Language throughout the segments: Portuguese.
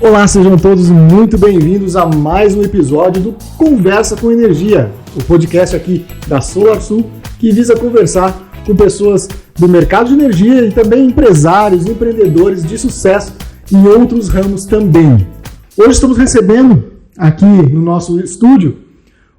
Olá, sejam todos muito bem-vindos a mais um episódio do Conversa com Energia, o podcast aqui da SolarSul que visa conversar com pessoas do mercado de energia e também empresários, empreendedores de sucesso em outros ramos também. Hoje estamos recebendo aqui no nosso estúdio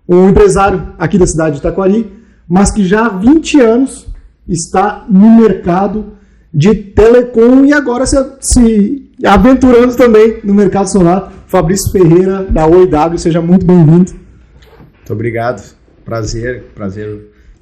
um empresário aqui da cidade de Taquari, mas que já há 20 anos está no mercado de telecom e agora se aventurando também no mercado solar. Fabrício Ferreira, da OIW, seja muito bem-vindo. Muito obrigado, prazer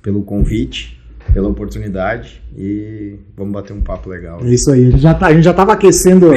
pelo convite, pela oportunidade e vamos bater um papo legal. É isso aí, a gente já estava aquecendo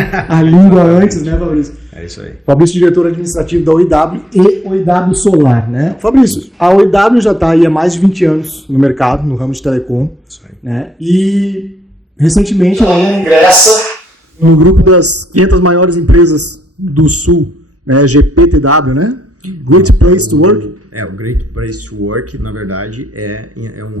a língua antes, né, Fabrício? É isso aí. Fabrício, diretor administrativo da OIW e OIW Solar, né? Fabrício, a OIW já está aí há mais de 20 anos no mercado, no ramo de telecom, Isso aí. né? E recentemente ela ingressa no grupo das 500 maiores empresas do Sul, né? GPTW, né? Great Place to Work. O Great Place to Work, na verdade, é um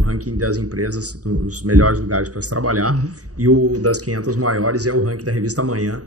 ranking das empresas, dos melhores lugares para se trabalhar, e o das 500 maiores é o ranking da revista Amanhã,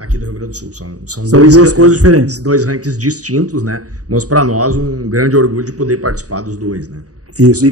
aqui do Rio Grande do Sul. São duas coisas diferentes. Dois rankings distintos, né? Mas para nós um grande orgulho de poder participar dos dois, né? Isso, e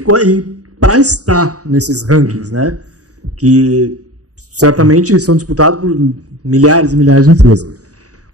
para estar nesses rankings, né? Que certamente são disputados por milhares e milhares de empresas.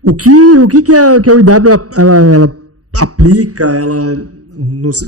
O que a OIW ela aplica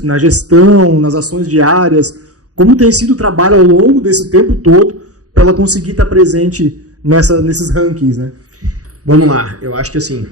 na gestão, nas ações diárias? Como tem sido o trabalho ao longo desse tempo todo para ela conseguir estar presente nesses rankings, né? Vamos lá, eu acho que assim,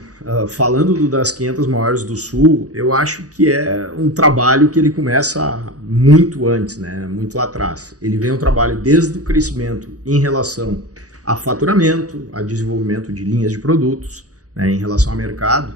falando das 500 maiores do Sul, eu acho que é um trabalho que ele começa muito antes, né? Muito lá atrás. Ele vem um trabalho desde o crescimento em relação a faturamento, a desenvolvimento de linhas de produtos, né, em relação ao mercado,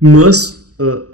mas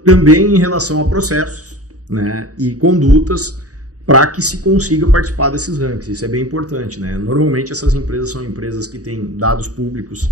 também em relação a processos, né, e condutas para que se consiga participar desses rankings. Isso é bem importante, né? Normalmente essas empresas são empresas que têm dados públicos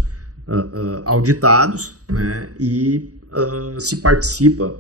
auditados, né, e se participa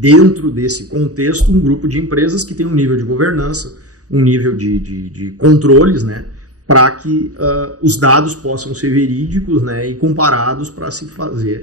dentro desse contexto um grupo de empresas que tem um nível de governança, um nível de controles, né, para que os dados possam ser verídicos, né, e comparados para se fazer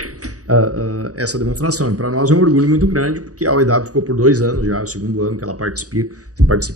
essa demonstração. E para nós é um orgulho muito grande, porque a OIW ficou por 2 anos já, é o segundo ano que ela participa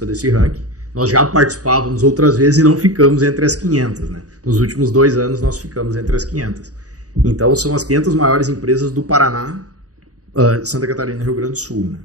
desse ranking. Nós já participávamos outras vezes e não ficamos entre as 500, né? Nos últimos 2 anos nós ficamos entre as 500. Então são as 500 maiores empresas do Paraná, Santa Catarina e Rio Grande do Sul, né?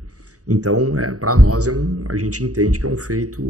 Então, para nós, a gente entende que é um feito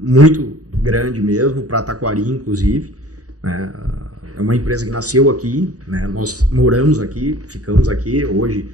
muito grande mesmo, para Taquari, inclusive, né? É uma empresa que nasceu aqui, né? Nós moramos aqui, ficamos aqui, hoje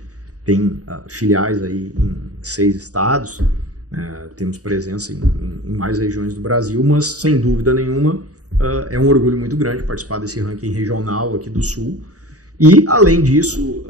tem filiais aí em 6 estados, temos presença em mais regiões do Brasil, mas, sem dúvida nenhuma, é um orgulho muito grande participar desse ranking regional aqui do Sul. E, além disso,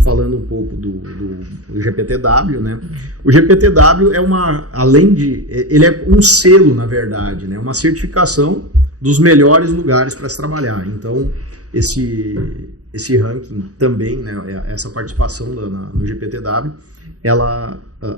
falando um pouco do GPTW, né? O GPTW ele é um selo, na verdade, né? Uma certificação dos melhores lugares para se trabalhar. Então, esse ranking também, né? Essa participação no GPTW,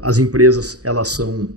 as empresas elas são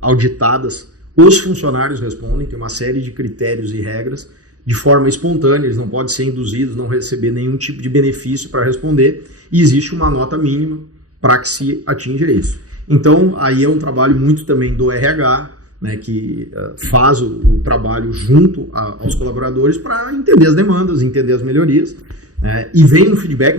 auditadas, os funcionários respondem, tem uma série de critérios e regras, de forma espontânea, eles não podem ser induzidos, não receber nenhum tipo de benefício para responder, e existe uma nota mínima para que se atinja isso. Então, aí é um trabalho muito também do RH, né, que faz o trabalho junto aos colaboradores para entender as demandas, entender as melhorias, né, e vem um feedback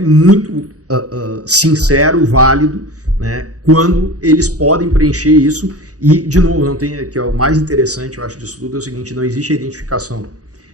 muito sincero, válido, né, quando eles podem preencher isso. E, de novo, que é o mais interessante, eu acho, disso tudo, é o seguinte: não existe identificação.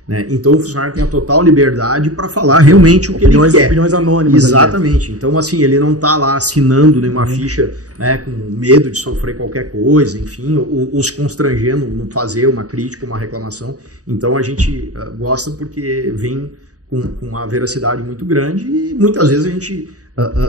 Né? Então o funcionário tem a total liberdade para falar realmente o que ele quer. Opiniões anônimas. Exatamente. Então, assim, ele não está lá assinando nenhuma ficha, né, com medo de sofrer qualquer coisa, enfim, ou se constrangendo no fazer uma crítica, uma reclamação. Então a gente gosta porque vem com uma veracidade muito grande e muitas vezes a gente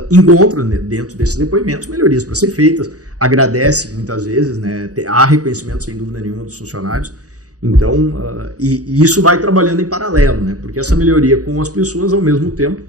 encontra, né, dentro desses depoimentos melhorias para ser feitas, agradece muitas vezes, né, há reconhecimento sem dúvida nenhuma dos funcionários. Então, e isso vai trabalhando em paralelo, né? Porque essa melhoria com as pessoas, ao mesmo tempo,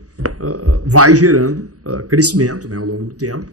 vai gerando crescimento, né, ao longo do tempo.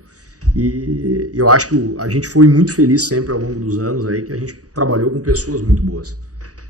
E eu acho que a gente foi muito feliz sempre ao longo dos anos aí, que a gente trabalhou com pessoas muito boas.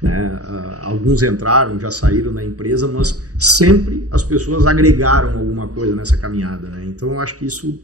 né? Alguns entraram, já saíram da empresa, mas sempre as pessoas agregaram alguma coisa nessa caminhada, né? Então eu acho que isso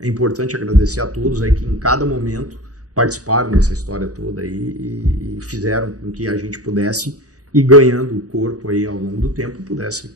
é importante agradecer a todos aí que em cada momento participaram dessa história toda aí e fizeram com que a gente pudesse ir ganhando corpo aí ao longo do tempo, pudesse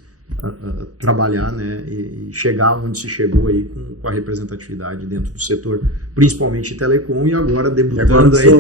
trabalhar, né, e chegar onde se chegou aí com a representatividade dentro do setor, principalmente telecom, e agora debutando aí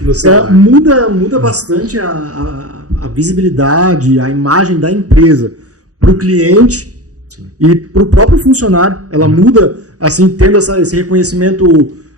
no celular. Muda bastante a visibilidade, a imagem da empresa para o cliente. Sim. E para o próprio funcionário. Ela muda, assim, tendo esse reconhecimento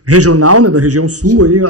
regional, né, da região sul aí,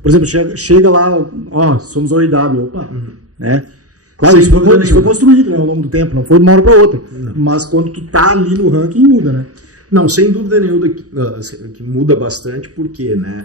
por exemplo, chega lá, ó, somos a OIW, opa, né? Claro, isso foi construído, né, ao longo do tempo, não foi de uma hora para outra. Não. Mas quando tu tá ali no ranking, muda, né? Não, sem dúvida nenhuma que muda bastante, porque, né,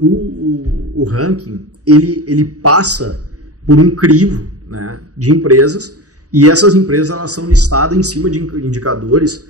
o ranking, ele passa por um crivo, né, de empresas, e essas empresas elas são listadas em cima de indicadores.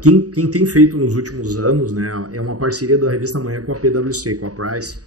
Quem tem feito nos últimos anos, né, é uma parceria da Revista Manhã com a PwC, com a Price,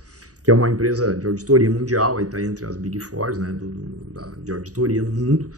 que é uma empresa de auditoria mundial, está entre as Big Four, né, de auditoria no mundo.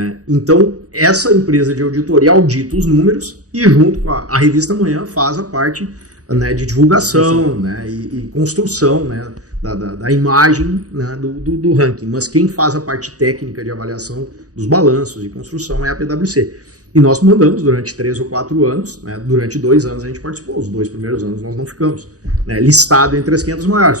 Então, essa empresa de auditoria audita os números e, junto com a Revista Manhã, faz a parte, né, de divulgação, né, e construção, né, da imagem, né, do ranking. Mas quem faz a parte técnica de avaliação dos balanços e construção é a PwC. E nós mandamos durante 3 ou 4 anos, né, durante 2 anos a gente participou, os 2 primeiros anos nós não ficamos, né, listado entre as 500 maiores,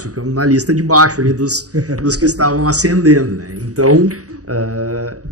ficamos na lista de baixo ali dos que estavam ascendendo, né. Então,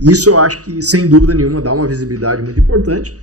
isso eu acho que, sem dúvida nenhuma, dá uma visibilidade muito importante,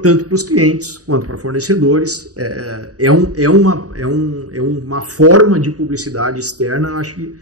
tanto para os clientes quanto para fornecedores. É uma forma de publicidade externa, eu acho que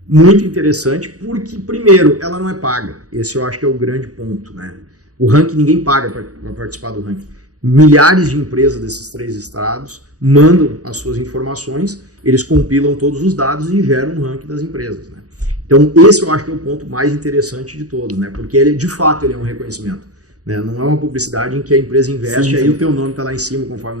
muito interessante, porque, primeiro, ela não é paga. Esse eu acho que é o grande ponto, né. O ranking, ninguém paga para participar do ranking. Milhares de empresas desses 3 estados mandam as suas informações, eles compilam todos os dados e geram um ranking das empresas, né? Então, esse eu acho que é o ponto mais interessante de todos, né? Porque ele, de fato, ele é um reconhecimento, né? Não é uma publicidade em que a empresa investe, sim, aí o teu nome está lá em cima, conforme...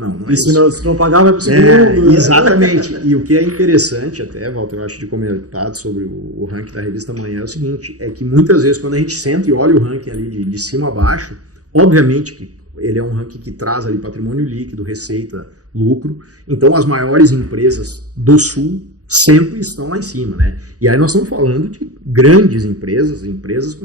Não é isso. Se não pagar, vai para o segundo. Exatamente. E o que é interessante, até, Walter, eu acho, de comentar sobre o ranking da Revista Manhã é o seguinte, é que muitas vezes, quando a gente senta e olha o ranking ali de cima a baixo, obviamente que ele é um ranking que traz ali patrimônio líquido, receita, lucro. Então, as maiores empresas do Sul sempre estão lá em cima, né? E aí nós estamos falando de grandes empresas com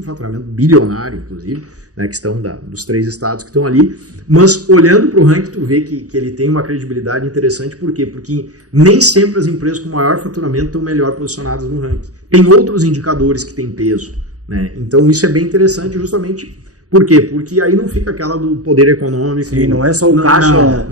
faturamento bilionário, inclusive, né, que estão dos 3 estados que estão ali. Mas olhando para o ranking, tu vê que ele tem uma credibilidade interessante. Por quê? Porque nem sempre as empresas com maior faturamento estão melhor posicionadas no ranking. Tem outros indicadores que têm peso, né? Então isso é bem interessante justamente... Por quê? Porque aí não fica aquela do poder econômico. Sim, não é só o caixa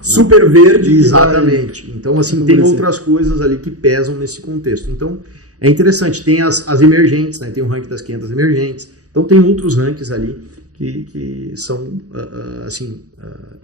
super não. Verde. Exatamente. Então, assim, tem outras coisas ali que pesam nesse contexto. Então, é interessante. Tem as emergentes, né? Tem o ranking das 500 emergentes. Então, tem outros rankings ali que são,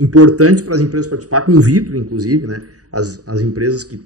importantes para as empresas participar. Convido, inclusive, né? As empresas que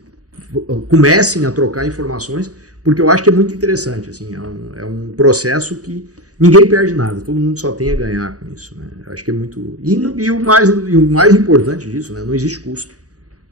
comecem a trocar informações, porque eu acho que é muito interessante. Assim, é um processo que ninguém perde nada, todo mundo só tem a ganhar com isso, né? Eu acho que é muito... E o mais importante disso, né? Não existe custo,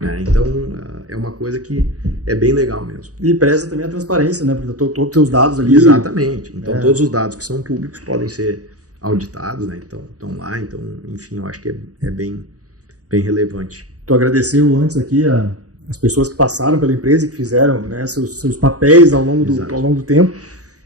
né? Então, é uma coisa que é bem legal mesmo. E preza também a transparência, né? Porque todos os teus dados ali... Exatamente. Então, todos os dados que são públicos podem ser auditados, né? Então, estão lá. Então, enfim, eu acho que é bem muito. Tu agradeceu antes aqui as pessoas que passaram pela empresa e que fizeram, né, seus papéis ao longo do tempo.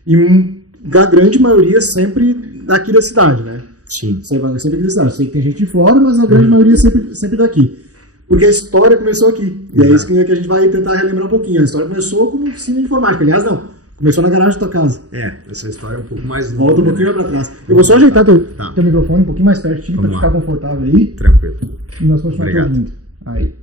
E da grande maioria sempre daqui da cidade, né? Sim. Sempre aqui da cidade. Sei que tem gente de fora, mas a grande maioria sempre daqui. Porque a história começou aqui. E é isso que a gente vai tentar relembrar um pouquinho. A história começou como oficina de informática. Aliás, não. Começou na garagem da tua casa. Essa história é um pouco mais... Volta um pouquinho para trás. Eu vou só ajeitar teu microfone um pouquinho mais pertinho para ficar confortável aí. Tranquilo. E nós continuamos ouvindo. Aí.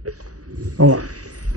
Vamos lá.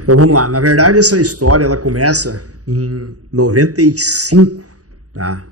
Então vamos lá. Na verdade, essa história ela começa em 95, tá?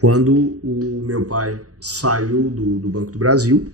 Quando o meu pai saiu do Banco do Brasil,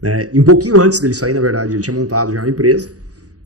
né? E um pouquinho antes dele sair, na verdade, ele tinha montado já uma empresa,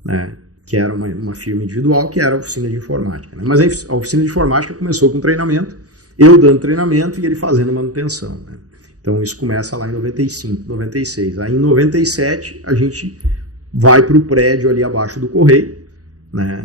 né? Que era uma firma individual, que era a oficina de informática, né? Mas a oficina de informática começou com treinamento, eu dando treinamento e ele fazendo manutenção, né? Então isso começa lá em 95, 96. Aí em 97 a gente vai para o prédio ali abaixo do Correio, né,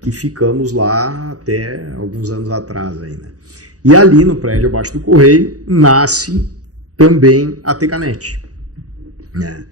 que ficamos lá até alguns anos atrás. Aí, né? E ali no prédio abaixo do Correio nasce também a Tecanet. Né?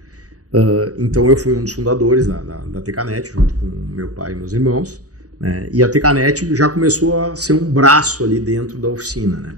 Então eu fui um dos fundadores da Tecanet, junto com meu pai e meus irmãos, né? E a Tecanet já começou a ser um braço ali dentro da oficina. Né?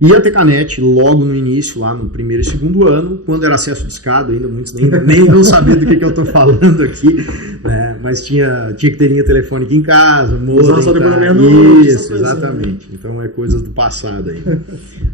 E a Tecanet, logo no início, lá no primeiro e segundo ano, quando era acesso discado, ainda muitos nem não sabiam do que eu estou falando aqui, né? Mas tinha que ter linha telefônica em casa, modem, isso, exatamente. Então é coisas do passado ainda.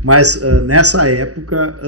Mas nessa época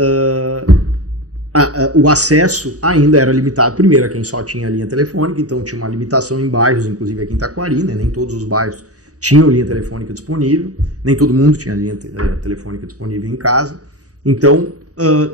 o acesso ainda era limitado, primeiro a quem só tinha linha telefônica, então tinha uma limitação em bairros, inclusive aqui em Taquari, né? Nem todos os bairros tinham linha telefônica disponível, nem todo mundo tinha linha telefônica disponível em casa. Então,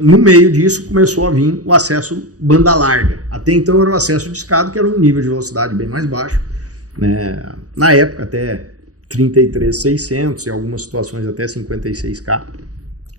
no meio disso, começou a vir o acesso banda larga. Até então era o acesso discado, que era um nível de velocidade bem mais baixo, né? Na época até 33.600, em algumas situações até 56K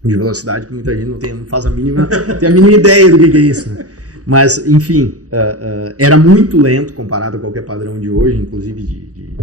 de velocidade, que muita gente não faz a mínima ideia do que é isso, né? Mas, enfim, era muito lento comparado a qualquer padrão de hoje, inclusive de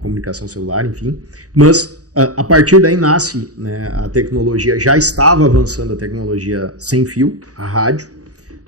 comunicação celular, enfim. Mas, a partir daí nasce, né, a tecnologia, já estava avançando a tecnologia sem fio, a rádio,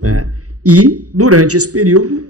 né? E, durante esse período,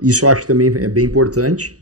isso eu acho que também é bem importante,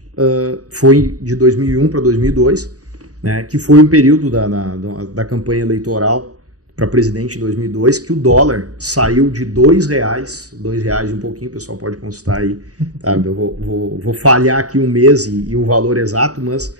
foi de 2001 para 2002, né, que foi um período da campanha eleitoral para presidente em 2002, que o dólar saiu de R$2 e um pouquinho, o pessoal pode consultar aí, tá? Eu vou falhar aqui um mês e o valor exato, mas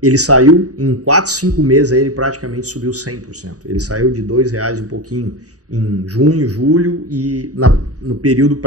ele saiu em 4, 5 meses, aí ele praticamente subiu 100%. Ele saiu de R$2 e um pouquinho em junho, julho, e no período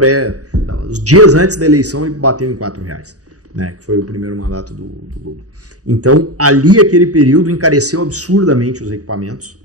os dias antes da eleição, ele bateu em R$4, né, que foi o primeiro mandato do Lula. Então, ali, aquele período, encareceu absurdamente os equipamentos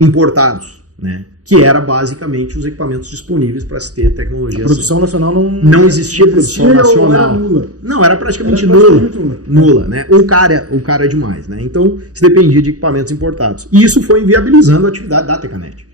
importados, né, que era basicamente os equipamentos disponíveis para se ter tecnologia. A produção nacional não existia produção nacional. Não, era praticamente nula, né? O cara é demais, né? Então, se dependia de equipamentos importados. E isso foi inviabilizando a atividade da Tecanet,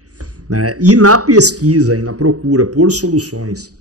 né? E na pesquisa e na procura por soluções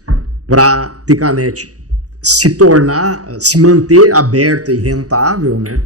para a Tecanet se manter aberta e rentável, né?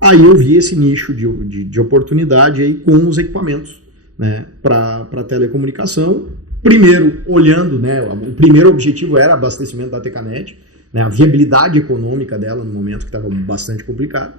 Aí eu vi esse nicho de oportunidade aí com os equipamentos, né, para telecomunicação. Primeiro, olhando, né, o primeiro objetivo era abastecimento da Tecanet, né, a viabilidade econômica dela no momento que estava bastante complicado.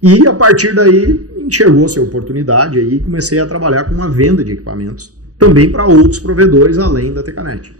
E a partir daí enxergou-se a oportunidade aí, e comecei a trabalhar com uma venda de equipamentos também para outros provedores além da Tecanet.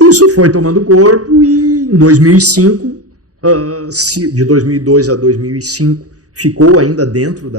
Isso foi tomando corpo e em 2005, de 2002 a 2005, ficou ainda dentro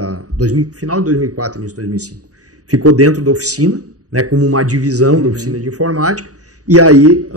final de 2004, início de 2005, ficou dentro da oficina, né, como uma divisão da oficina de informática. E aí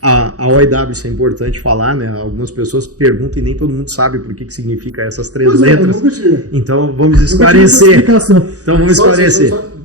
a OIW, isso é importante falar, né, algumas pessoas perguntam e nem todo mundo sabe por que significa essas 3 letras. Então vamos esclarecer.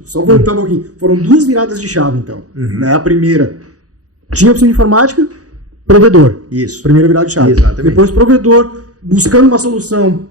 Só voltando um pouquinho, foram 2 viradas de chave, então. Né? A primeira, tinha oficina de informática, provedor. Isso. Primeira virada de chave. Exatamente. Depois provedor, buscando uma solução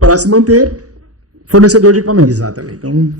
para se manter, fornecedor de equipamento. Exatamente. Então,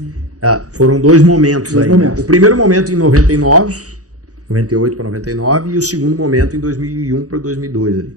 foram 2 momentos aí. Né? O primeiro momento em 98 para 99, e o segundo momento em 2001 para 2002. Ali.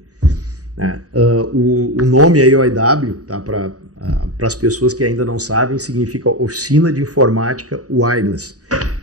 O nome aí, OIW, tá, para as pessoas que ainda não sabem, significa Oficina de Informática Wireless,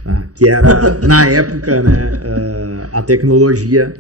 tá, que era, na época, né, a tecnologia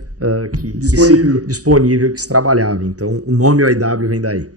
disponível que se trabalhava. Então, o nome OIW vem daí.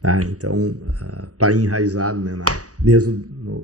Tá? Então, está enraizado, né, desde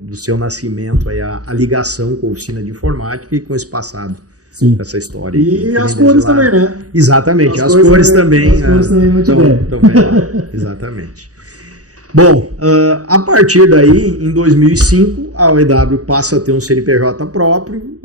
o seu nascimento aí, a ligação com a oficina de informática e com esse passado. Sim. Essa história. E as cores também, né? Exatamente, as cores também. As cores também muito bem. Exatamente. Bom, a partir daí, em 2005, a OIW passa a ter um CNPJ próprio.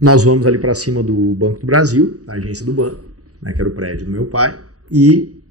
Nós vamos ali para cima do Banco do Brasil, da agência do banco, né, que era o prédio do meu pai, e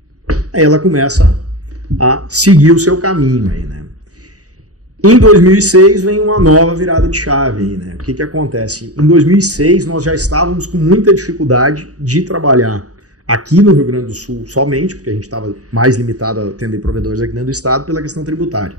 aí ela começa a seguir o seu caminho aí, né? Em 2006 vem uma nova virada de chave aí, né? O que acontece? Em 2006 nós já estávamos com muita dificuldade de trabalhar aqui no Rio Grande do Sul somente, porque a gente estava mais limitado a atender provedores aqui dentro do estado pela questão tributária.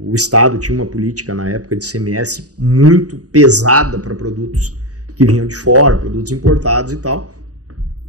O estado tinha uma política na época de CMS muito pesada para produtos que vinham de fora, produtos importados e tal.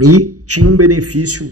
E tinha um benefício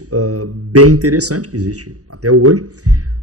bem interessante, que existe até hoje,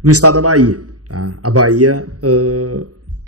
no estado da Bahia. Tá? A Bahia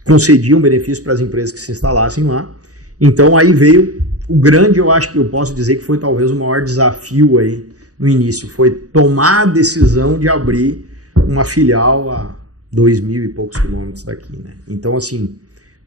concedia um benefício para as empresas que se instalassem lá. Então aí veio o grande, eu acho que eu posso dizer que foi talvez o maior desafio aí no início, foi tomar a decisão de abrir uma filial a 2.000 e poucos quilômetros daqui, né? Então, assim,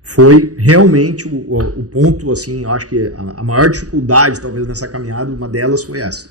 foi realmente o ponto, assim, eu acho que a maior dificuldade, talvez, nessa caminhada, uma delas foi essa.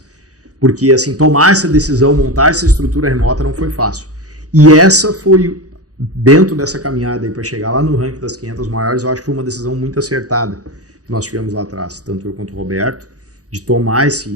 Porque, assim, tomar essa decisão, montar essa estrutura remota não foi fácil. E essa foi, dentro dessa caminhada aí, para chegar lá no ranking das 500 maiores, eu acho que foi uma decisão muito acertada que nós tivemos lá atrás, tanto eu quanto o Roberto, de tomar essa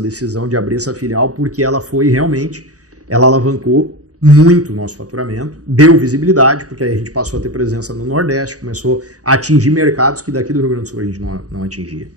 decisão de abrir essa filial, porque ela foi realmente, ela alavancou muito o nosso faturamento, deu visibilidade, porque aí a gente passou a ter presença no Nordeste, começou a atingir mercados que daqui do Rio Grande do Sul a gente não atingia.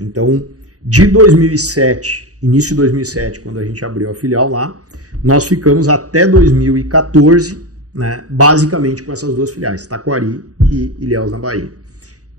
Então, de 2007, início de 2007, quando a gente abriu a filial lá, nós ficamos até 2014, né, basicamente com essas duas filiais, Taquari e Ilhéus, na Bahia.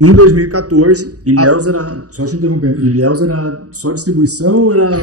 Em 2014... Ilhéus era, só te interrompendo, Ilhéus era só distribuição ou era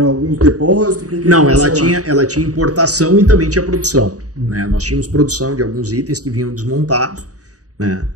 alguns depósitos? Não, ela tinha importação e também tinha produção. Né? Nós tínhamos produção de alguns itens que vinham desmontados, né?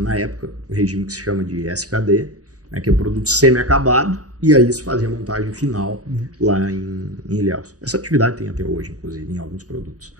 Na época, o regime que se chama de SKD, né? Que é o produto semi-acabado, e aí se fazia a montagem final lá em Ilhéus. Essa atividade tem até hoje, inclusive, em alguns produtos.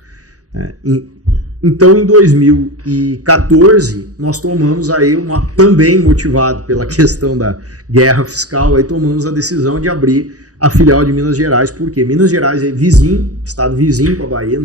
Então, em 2014, nós tomamos aí também motivado pela questão da guerra fiscal, aí tomamos a decisão de abrir a filial de Minas Gerais, porque Minas Gerais é vizinho, estado vizinho com a Bahia,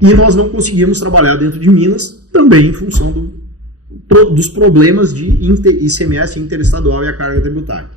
e nós não conseguimos trabalhar dentro de Minas, também em função dos problemas de ICMS interestadual e a carga tributária.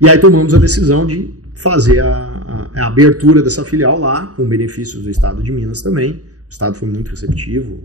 E aí tomamos a decisão de fazer a abertura dessa filial lá, com benefícios do estado de Minas também. O estado foi muito receptivo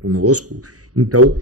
conosco, então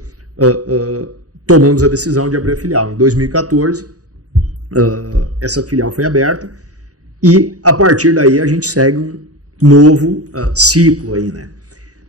tomamos a decisão de abrir a filial. Em 2014, essa filial foi aberta e a partir daí a gente segue um novo ciclo aí, né?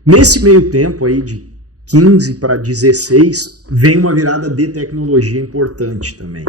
Nesse meio tempo aí de 15 para 16 vem uma virada de tecnologia importante também.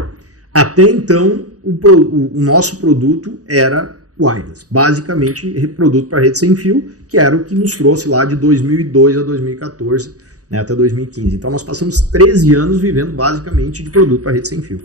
Até então o nosso produto era wireless, basicamente produto para rede sem fio, que era o que nos trouxe lá de 2002 a 2014, né, até 2015. Então nós passamos 13 anos vivendo basicamente de produto para rede sem fio.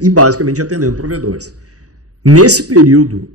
E basicamente atendendo provedores. Nesse período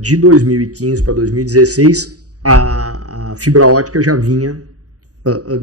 de 2015 para 2016, a fibra ótica já vinha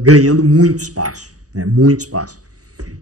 ganhando muito espaço, né, muito espaço.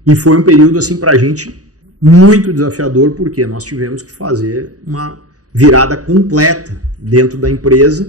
E foi um período assim para a gente muito desafiador, porque nós tivemos que fazer uma virada completa dentro da empresa,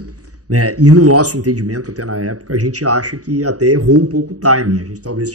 né, e no nosso entendimento até na época a gente acha que até errou um pouco o timing. A gente talvez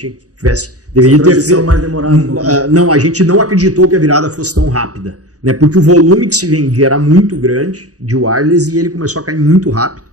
deveria ter feito mais demorada. Não, a gente não acreditou que a virada fosse tão rápida, né, porque o volume que se vendia era muito grande de wireless e ele começou a cair muito rápido,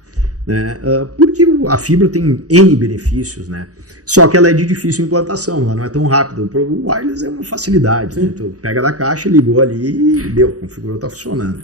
né, porque a fibra tem N benefícios, né, só que ela é de difícil implantação, ela não é tão rápida. O wireless é uma facilidade, né, tu pega da caixa, ligou ali e deu, configurou, está funcionando.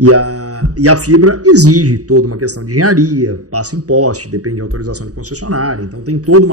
E a fibra exige toda uma questão de engenharia, passa em poste, depende de autorização de concessionária, então tem todo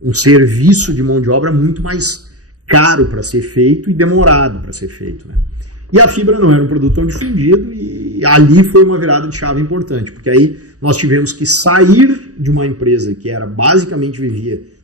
um serviço de mão de obra muito mais caro para ser feito e demorado para ser feito, né? E a fibra não era um produto tão difundido e ali foi uma virada de chave importante, porque aí nós tivemos que sair de uma empresa que era basicamente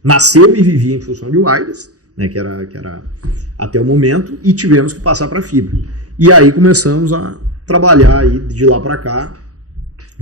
nasceu e vivia em função de wireless, né, que era até o momento, e tivemos que passar para fibra. E aí começamos a trabalhar aí de lá para cá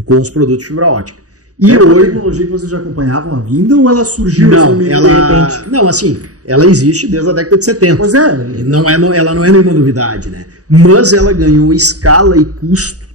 com os produtos de fibra ótica. E hoje, uma tecnologia que vocês já acompanhavam a vinda ou ela surgiu assim, de repente? Não, assim, ela existe desde a década de 70. Pois é. Ela não é nenhuma novidade, né? Mas ela ganhou escala e custo,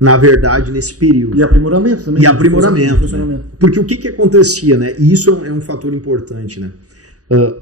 na verdade, nesse período. E aprimoramento também. E aprimoramento. Né? Porque o que acontecia, né? E isso é um fator importante, né?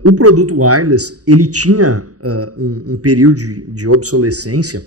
O produto wireless, ele tinha um período de obsolescência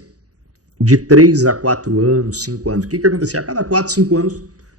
de 3 a 4 anos, 5 anos. O que acontecia? A cada 4, 5 anos,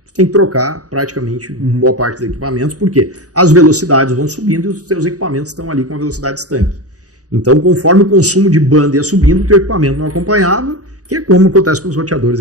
você tem que trocar praticamente boa parte dos equipamentos, porque as velocidades vão subindo e os seus equipamentos estão ali com a velocidade estanque. Então, conforme o consumo de banda ia subindo, o teu equipamento não acompanhava, que é como acontece com os roteadores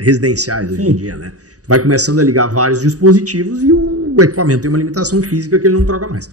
residenciais hoje em dia, né? Tu vai começando a ligar vários dispositivos e o o equipamento tem uma limitação física que ele não troca mais.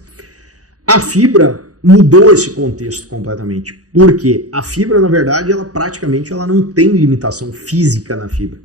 A fibra mudou esse contexto completamente, porque a fibra, na verdade, ela não tem limitação física na fibra,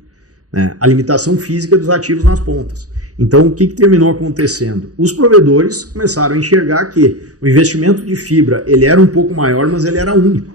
né? A limitação física dos ativos nas pontas. Então, o que terminou acontecendo? Os provedores começaram a enxergar que o investimento de fibra ele era um pouco maior, mas ele era único.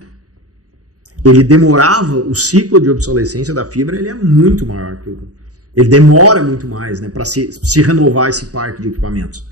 Ele demorava, o ciclo de obsolescência da fibra ele é muito maior. Ele demora muito mais, né, para se renovar esse parque de equipamentos.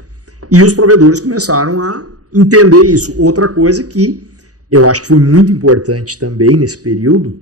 E os provedores começaram a entender isso. Outra coisa que eu acho que foi muito importante também nesse período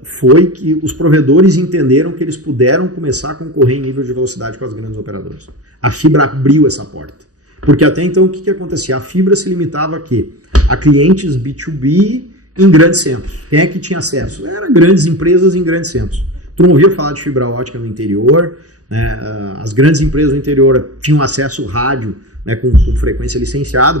foi que os provedores entenderam que eles puderam começar a concorrer em nível de velocidade com as grandes operadoras. A fibra abriu essa porta. Porque até então o que acontecia? A fibra se limitava a quê? A clientes B2B em grandes centros. Quem é que tinha acesso? Eram grandes empresas em grandes centros. Tu não ouvia falar de fibra ótica no interior, né? As grandes empresas no interior tinham acesso rádio, né, com frequência licenciada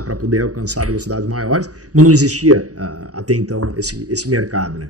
para poder alcançar velocidades maiores, mas não existia até então esse mercado, né?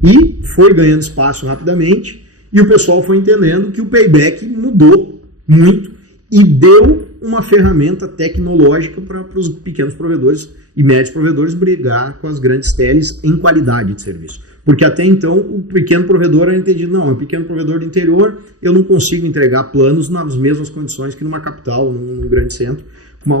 E foi ganhando espaço rapidamente e o pessoal foi entendendo que o payback mudou muito e deu uma ferramenta tecnológica para os pequenos provedores e médios provedores brigar com as grandes teles em qualidade de serviço. Porque até então o pequeno provedor era entendido, não, é um pequeno provedor do interior, eu não consigo entregar planos nas mesmas condições que numa capital, num grande centro, com uma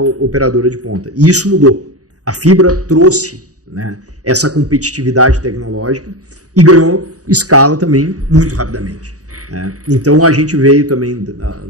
operadora de ponta. E isso mudou. A fibra trouxe, né, essa competitividade tecnológica e ganhou escala também muito rapidamente, né? Então a gente veio também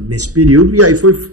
nesse período e aí foi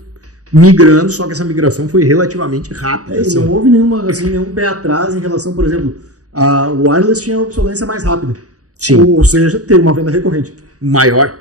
migrando, só que essa migração foi relativamente rápida. Assim. Não houve nenhum pé atrás em relação, por exemplo, o wireless tinha a obsolescência mais rápida. Sim. Ou seja, tem uma venda recorrente. Maior.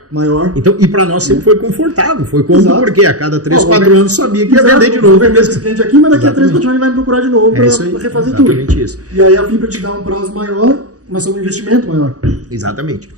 Então, e para nós sempre foi confortável. Foi cômodo porque a cada 3, 4 anos sabia que ia vender de novo. Vou vender esse cliente aqui, mas daqui a 3, 4 anos ele vai me procurar de novo para refazer tudo. Isso. E aí a fibra te dá um prazo maior, mas é um investimento maior. Exatamente.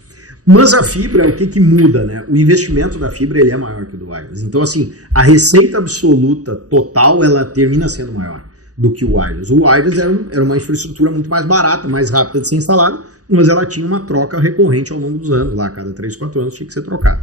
Mas a fibra, o que muda, né? O investimento da fibra ele é maior que o do wireless. Então, assim, a receita absoluta total, ela termina sendo maior do que o wireless. O wireless era uma infraestrutura muito mais barata, mais rápida de ser instalada, mas ela tinha uma troca recorrente ao longo dos anos. Lá, a cada 3, 4 anos tinha que ser trocado.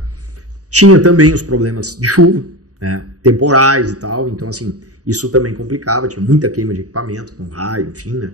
Tinha também os problemas de chuva, né? Temporais e tal. Então, assim, isso também complicava. Tinha muita queima de equipamento, com raio, enfim, né?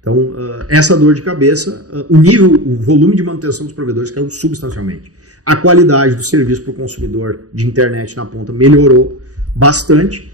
Então, essa dor de cabeça, o volume de manutenção dos provedores caiu substancialmente. A qualidade do serviço para o consumidor de internet na ponta melhorou bastante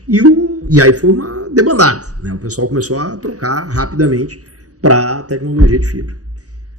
e aí foi uma debandada, né? O pessoal começou a trocar rapidamente para a tecnologia de fibra.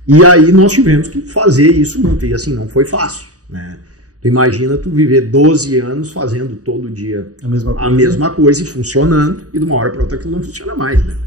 E aí nós tivemos que fazer isso, não foi fácil, né? Tu imagina tu viver 12 anos fazendo todo dia a mesma coisa e funcionando, e de uma hora para outra aquilo não funciona mais, né?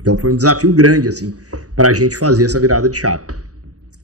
Então foi um desafio grande, assim, para a gente fazer essa virada de chave.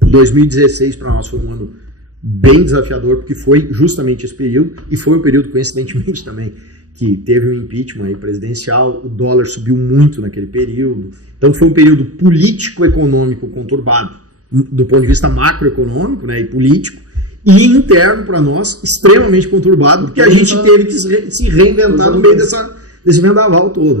2016 para nós foi um ano bem desafiador, porque foi justamente esse período, e foi um período, coincidentemente também, que teve um impeachment aí presidencial, o dólar subiu muito naquele período. Então foi um período político-econômico conturbado, do ponto de vista macroeconômico, né, e político, e interno para nós, extremamente conturbado, porque a gente teve que se reinventar no meio desse vendaval todo,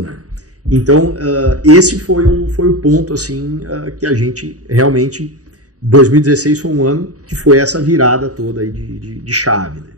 né? Então, esse foi o ponto, assim, que a gente realmente, 2016 foi um ano que foi essa virada toda aí de chave, né?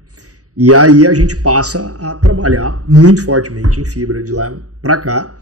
E aí a gente passa a trabalhar muito fortemente em fibra de lá para cá,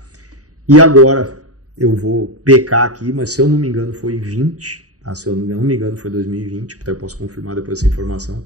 e agora eu vou pecar aqui, mas se eu não me engano foi 20, tá? Se eu não me engano foi 2020, até eu posso confirmar depois essa informação,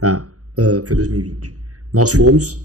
tá? Foi 2020. Nós fomos...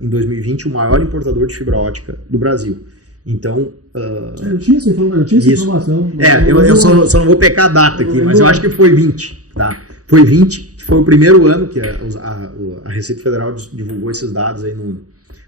em 2020, o maior importador de fibra ótica do Brasil. Então... eu tinha essa informação. Eu só não vou pecar a data aqui, mas eu acho que foi 20. Tá? Foi 20, que foi o primeiro ano que a Receita Federal divulgou esses dados aí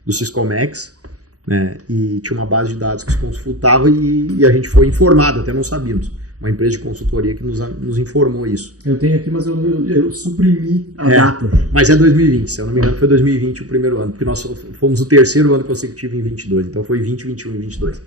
do Siscomex, né? E tinha uma base de dados que se consultava e a gente foi informado, até não sabíamos. Uma empresa de consultoria que nos informou isso. Eu tenho aqui, mas eu suprimi a data. Mas é 2020, se eu não me engano foi 2020 o primeiro ano, porque nós fomos o terceiro ano consecutivo em 22, então foi 20, 21 e 22.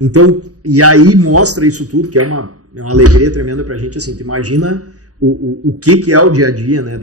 Então, e aí mostra isso tudo, que é uma alegria tremenda pra gente, assim, tu imagina o que é o dia a dia, né,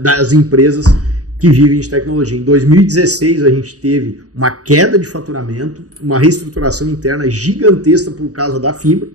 das empresas que vivem de tecnologia. Em 2016 a gente teve uma queda de faturamento, uma reestruturação interna gigantesca por causa da fibra.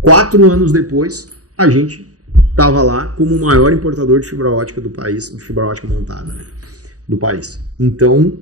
4 anos depois, a gente estava lá como o maior importador de fibra ótica do país, de fibra ótica montada, né, do país. Então,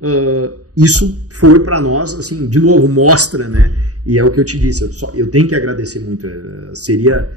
isso foi para nós, assim, de novo, mostra, né, e é o que eu te disse, eu tenho que agradecer muito, seria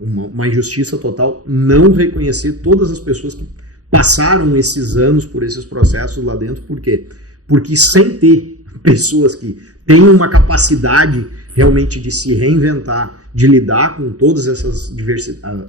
uma injustiça total não reconhecer todas as pessoas que passaram esses anos por esses processos lá dentro. Por quê? Porque sem ter pessoas que tenham uma capacidade realmente de se reinventar, de lidar com todas essas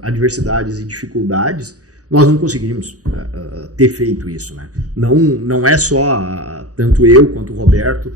adversidades e dificuldades, nós não conseguiríamos ter feito isso, né? Não é só tanto eu quanto o Roberto,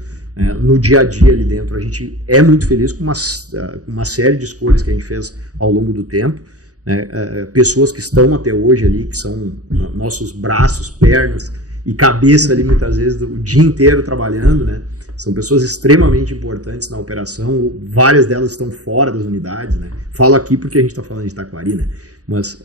no dia a dia ali dentro. A gente é muito feliz com uma série de escolhas que a gente fez ao longo do tempo, né? Pessoas que estão até hoje ali, que são nossos braços, pernas e cabeça ali muitas vezes o dia inteiro trabalhando, né? São pessoas extremamente importantes na operação, várias delas estão fora das unidades, né? Falo aqui porque a gente está falando de Taquari, né? Mas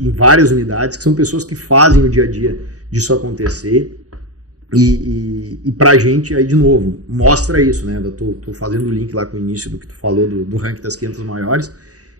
em várias unidades, que são pessoas que fazem o dia a dia disso acontecer. E pra gente, aí de novo, mostra isso, né? Eu tô fazendo o link lá com o início do que tu falou do ranking das 500 maiores,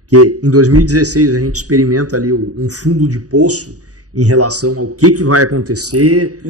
que em 2016 a gente experimenta ali um fundo de poço em relação ao que vai acontecer.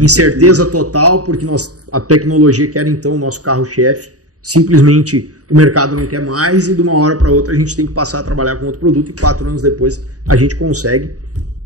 Incerteza total, porque a tecnologia que era então o nosso carro-chefe, simplesmente o mercado não quer mais e de uma hora para outra a gente tem que passar a trabalhar com outro produto e 4 anos depois a gente consegue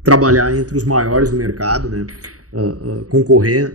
trabalhar entre os maiores do mercado, né? Concorrer,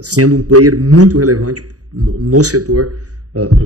sendo um player muito relevante no setor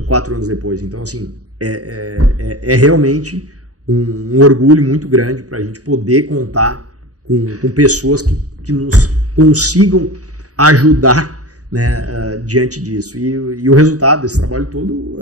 4 anos depois. Então, assim, é realmente um orgulho muito grande para a gente poder contar com pessoas que nos consigam ajudar, né, diante disso. E o resultado desse trabalho todo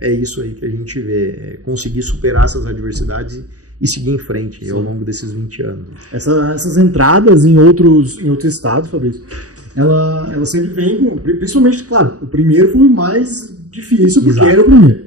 é isso aí que a gente vê, conseguir superar essas adversidades e seguir em frente ao longo desses 20 anos. Essas entradas em outros estados, Fabrício, ela sempre vem, principalmente, claro, o primeiro foi o mais difícil, porque era o primeiro.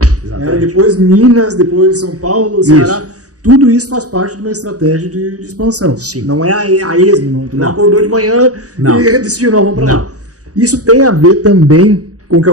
Depois Minas, depois São Paulo, Ceará, tudo isso faz parte de uma estratégia de expansão. Sim. Não é a esmo, não acordou de manhã e decidiu, vamos para lá. Isso tem a ver também com o que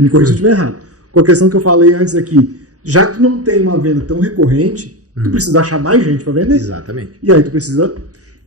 me corrija se eu estiver errado, com a questão que eu falei antes aqui. Já que não tem uma venda tão recorrente, tu precisa achar mais gente para vender. Exatamente. E aí tu precisa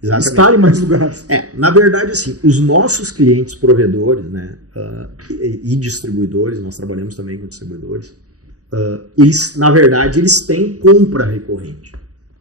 estar em mais lugares. Na verdade, assim, os nossos clientes provedores, né, e distribuidores, nós trabalhamos também com distribuidores, eles, na verdade, eles têm compra recorrente,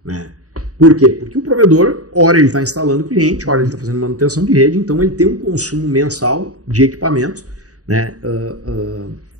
né? Por quê? Porque o provedor, ora ele está instalando o cliente, ora ele está fazendo manutenção de rede, então ele tem um consumo mensal de equipamentos, né,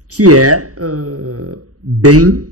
que é bem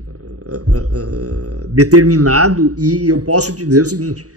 determinado, e eu posso te dizer o seguinte,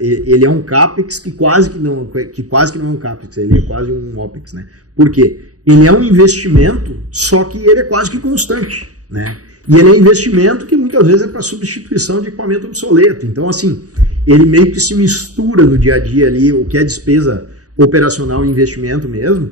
ele é um CAPEX que quase que não é um CAPEX, ele é quase um OPEX, né? Por quê? Ele é um investimento, só que ele é quase que constante, né? E ele é investimento que muitas vezes é para substituição de equipamento obsoleto. Então, assim, ele meio que se mistura no dia a dia ali, o que é despesa operacional e investimento mesmo.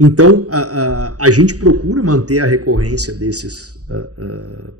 Então, a gente procura manter a recorrência desses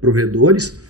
provedores,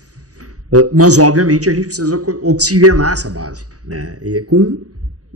mas, obviamente, a gente precisa oxigenar essa base, né? E com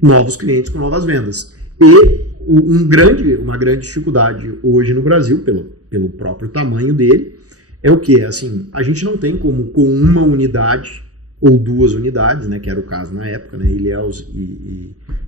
novos clientes, com novas vendas. E uma grande dificuldade hoje no Brasil, pelo próprio tamanho dele, é o que? Assim, a gente não tem como, com uma unidade ou 2 unidades, né, que era o caso na época, né, Ilhéus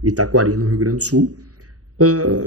e Taquari no Rio Grande do Sul,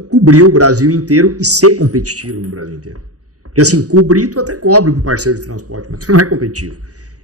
cobrir o Brasil inteiro e ser competitivo no Brasil inteiro. Porque, assim, cobrir tu até cobre com parceiro de transporte, mas tu não é competitivo.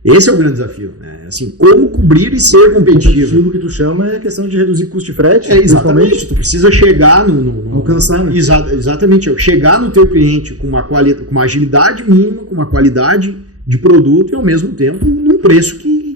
Esse é o grande desafio, né? Assim, como cobrir e ser competitivo. O que tu chama é a questão de reduzir custo de frete. Exatamente. Tu precisa chegar no alcançar, né? Exatamente. Chegar no teu cliente com uma agilidade mínima, com uma qualidade de produto e, ao mesmo tempo, num preço que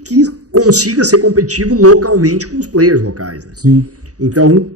consiga ser competitivo localmente com os players locais, né? Sim. Então,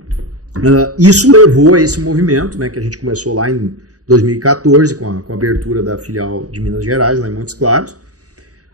isso levou a esse movimento, né, que a gente começou lá em 2014 com a abertura da filial de Minas Gerais, lá em Montes Claros.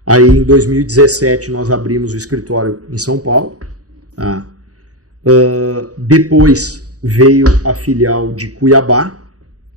Aí, em 2017, nós abrimos o escritório em São Paulo. Depois veio a filial de Cuiabá,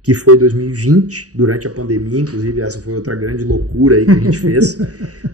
que foi em 2020, durante a pandemia. Inclusive, essa foi outra grande loucura aí que a gente fez.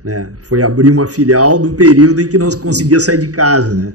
Né? Foi abrir uma filial no período em que não conseguia sair de casa, né?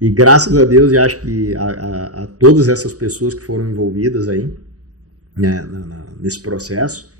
E graças a Deus, eu acho que a todas essas pessoas que foram envolvidas aí, né, nesse processo,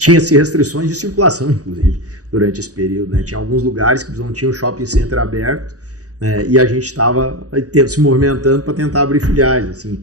tinha-se restrições de circulação, inclusive, durante esse período, né? Tinha alguns lugares que não tinham shopping center aberto, né? E a gente estava se movimentando para tentar abrir filiais, assim.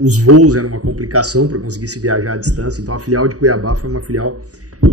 Os voos eram uma complicação para conseguir se viajar à distância, então a filial de Cuiabá foi uma filial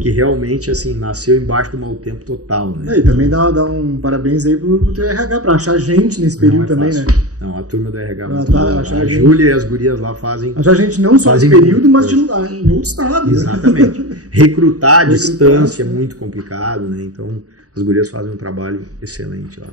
que realmente assim, nasceu embaixo do mau tempo total. Né? E também dá um parabéns aí pro teu RH, para achar gente nesse período também, fácil. né? Não, a turma do RH a Júlia e as gurias lá fazem... Achar gente não só nesse período, mas em outro estado. Exatamente. Né? Recrutar à distância é muito complicado, né? Então as gurias fazem um trabalho excelente lá.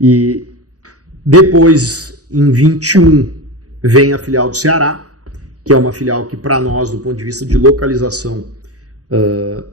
E depois, em 21, vem a filial do Ceará, que é uma filial que para nós, do ponto de vista de localização,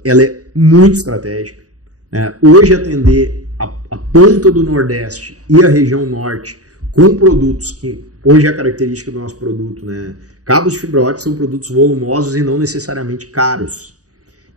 ela é muito estratégica. Hoje atender a ponta do Nordeste e a região Norte com produtos que hoje é a característica do nosso produto, né? Cabos de fibra ótica são produtos volumosos e não necessariamente caros.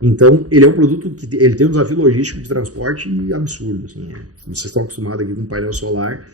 Então ele é um produto que ele tem um desafio logístico de transporte absurdo. Assim, vocês estão acostumados aqui com painel solar,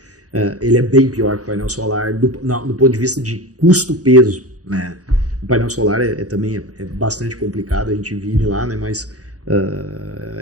ele é bem pior que o painel solar do ponto de vista de custo-peso, né? O painel solar também é bastante complicado, a gente vive lá, né? Mas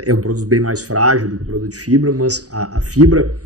é um produto bem mais frágil do que o produto de fibra, mas a fibra,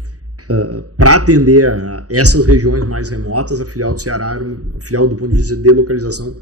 para atender a essas regiões mais remotas, a filial do Ceará era uma filial do ponto de vista de localização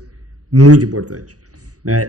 muito importante.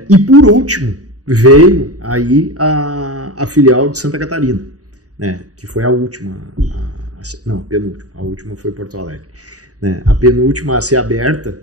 E por último, veio aí a filial de Santa Catarina, né? Que foi a última, penúltima, a última foi Porto Alegre. Né? A penúltima a ser aberta.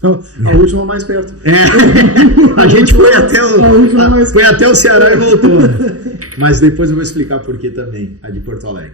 A última mais perto. A gente foi até o Ceará e voltou. Né? Mas depois eu vou explicar por que também, a de Porto Alegre.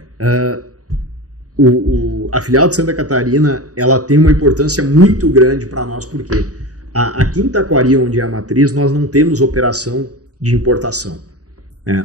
A filial de Santa Catarina, ela tem uma importância muito grande para nós, porque aqui em Taquari, onde é a matriz, nós não temos operação de importação.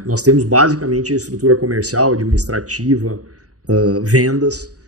Nós temos basicamente a estrutura comercial, administrativa, vendas,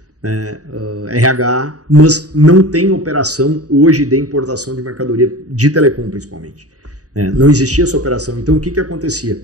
RH, mas não tem operação hoje de importação de mercadoria de telecom, principalmente. Não existia essa operação. Então, o que acontecia?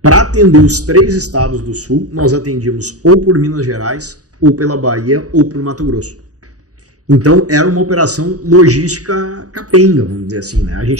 Para atender os 3 estados do sul, nós atendíamos ou por Minas Gerais, ou pela Bahia, ou por Mato Grosso. Então, era uma operação logística capenga, vamos dizer assim. Né?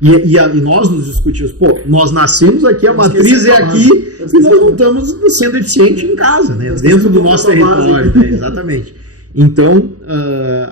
E nós nos discutimos, nós nascemos aqui, a matriz é aqui, e nós não estamos sendo eficientes em casa, né? Dentro do nosso território. Né? Exatamente. Então,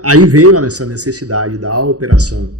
aí veio essa necessidade da operação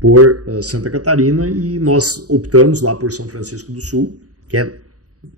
por Santa Catarina e nós optamos lá por São Francisco do Sul, que é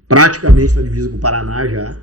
praticamente na divisa com o Paraná já,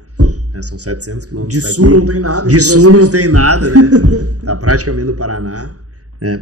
né? São 700 quilômetros daqui. De sul não tem nada. De sul não tem nada, né? Está praticamente no Paraná.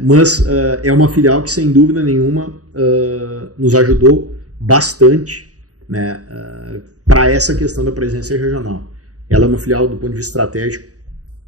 Mas é uma filial que, sem dúvida nenhuma, nos ajudou bastante, né, para essa questão da presença regional. Ela é uma filial, do ponto de vista estratégico,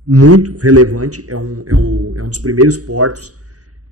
muito relevante. É um dos primeiros portos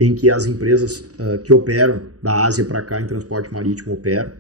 em que as empresas que operam da Ásia para cá em transporte marítimo operam.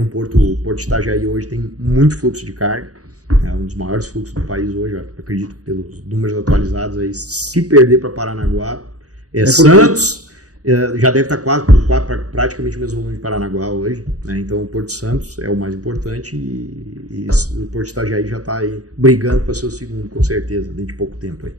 O Porto de Itajaí hoje tem muito fluxo de carga. É um dos maiores fluxos do país hoje, eu acredito, pelos números atualizados. Aí, se perder para Paranaguá, Santos já deve estar quase praticamente o mesmo volume de Paranaguá hoje, né? Então o Porto Santos é o mais importante e o Porto de Itajaí já está aí brigando para ser o segundo, com certeza, dentro de pouco tempo aí.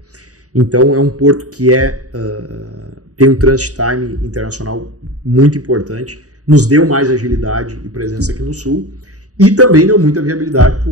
Então é um porto que tem um transit time internacional muito importante, nos deu mais agilidade e presença aqui no sul e também deu muita viabilidade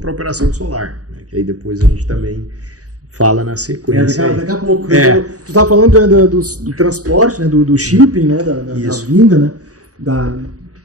para a operação solar, né? Que aí depois a gente também fala na sequência. Daqui a pouco. Tu estava falando do transporte, né, do shipping, né, da vinda, né,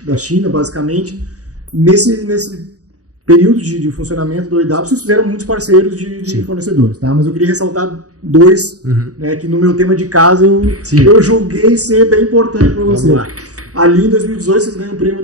da China, basicamente. Nesse período de funcionamento do EW, vocês fizeram muitos parceiros de fornecedores, tá? Mas eu queria ressaltar 2, né, que no meu tema de casa eu julguei ser bem importante para você. Ali em 2018 vocês ganham o prêmio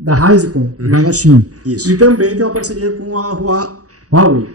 da Heisecon, lá na China. Isso. E também tem uma parceria com a Huawei.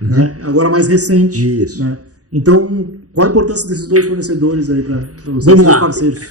Né? Agora mais recente. Isso. Né? Então, qual a importância desses 2 fornecedores aí para vocês, Vamos lá. parceiros?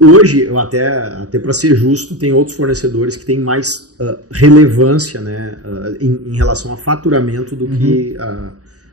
Hoje, eu até para ser justo, tem outros fornecedores que têm mais relevância, né, em relação a faturamento do que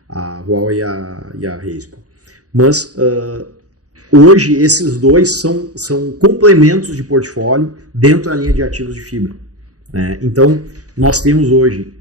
a Huawei e a Heisecon. Mas hoje esses 2 são complementos de portfólio dentro da linha de ativos de fibra. Né? Então, nós temos hoje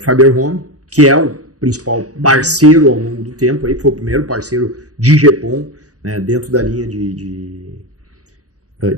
Fiber Home, que é o principal parceiro ao longo do tempo, aí foi o primeiro parceiro de GPON né, dentro da linha de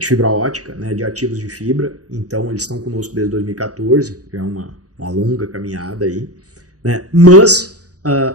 fibra ótica, né, de ativos de fibra. Então eles estão conosco desde 2014, já é uma longa caminhada aí, né? Mas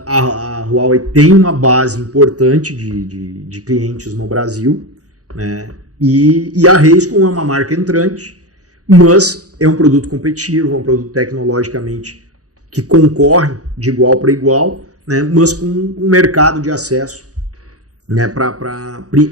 a Huawei tem uma base importante de clientes no Brasil, né? E a Reiscom é uma marca entrante, mas é um produto competitivo, é um produto tecnologicamente que concorre de igual para igual, né? Mas com um mercado de acesso, né?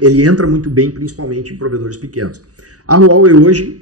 Ele entra muito bem, principalmente em provedores pequenos. A Huawei hoje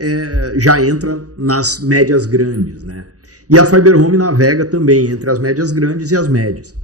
já entra nas médias grandes, né? E a Fiber Home navega também entre as médias grandes e as médias.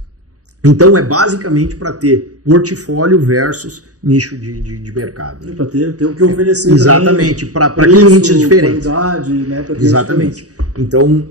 Então é basicamente para ter portfólio versus nicho de mercado. Para ter o que oferecer. Exatamente, para clientes diferentes. Qualidade, né, exatamente. Então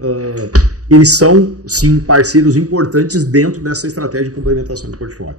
eles são sim parceiros importantes dentro dessa estratégia de complementação de portfólio.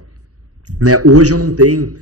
Né? Hoje eu não tenho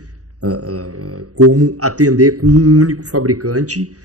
como atender com um único fabricante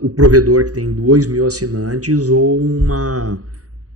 o provedor que tem 2.000 assinantes ou uma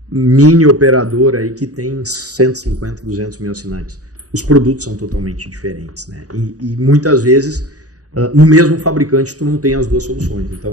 mini operadora aí que tem 150, 200 mil assinantes. Os produtos são totalmente diferentes, né? E muitas vezes no mesmo fabricante tu não tem as duas soluções. Então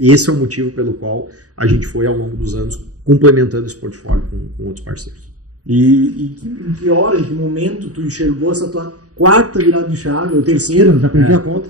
esse é o motivo pelo qual a gente foi ao longo dos anos complementando esse portfólio com outros parceiros. E em que hora, em que momento tu enxergou essa tua quarta virada de chave, ou terceira, já perdi a conta,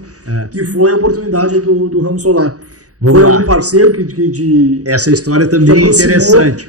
que foi a oportunidade do ramo solar? Foi algum parceiro que essa história também é interessante.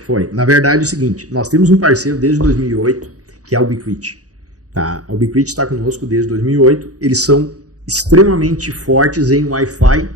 Foi. Na verdade é o seguinte, nós temos um parceiro desde 2008, que é a Ubiquiti. Tá? A Ubiquiti está conosco desde 2008. Eles são extremamente fortes em Wi-Fi,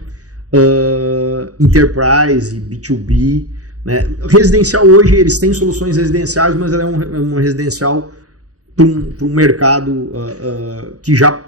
Enterprise, B2B. Né? Residencial hoje, eles têm soluções residenciais, mas ela é um residencial para um mercado que já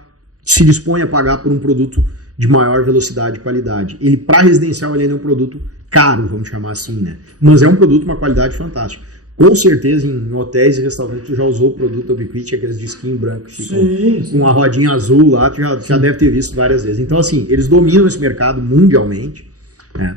se dispõe a pagar por um produto de maior velocidade e qualidade. Ele, para residencial, ele ainda é um produto caro, vamos chamar assim, né? Mas é um produto de uma qualidade fantástica. Com certeza, em hotéis e restaurantes, tu já usou o produto da Ubiquiti, aqueles disquinhos brancos que ficam com uma rodinha azul lá, tu já deve ter visto várias vezes. Então, assim, eles dominam esse mercado mundialmente, né?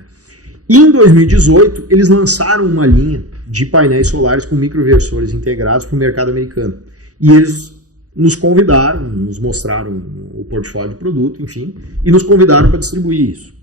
E em 2018, eles lançaram uma linha de painéis solares com microinversores integrados para o mercado americano. E eles nos convidaram, nos mostraram o portfólio de produto, enfim, e nos convidaram para distribuir isso.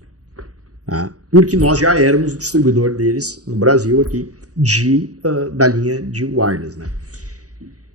Tá? Porque nós já éramos o distribuidor deles no Brasil aqui, da linha de wireless. Né?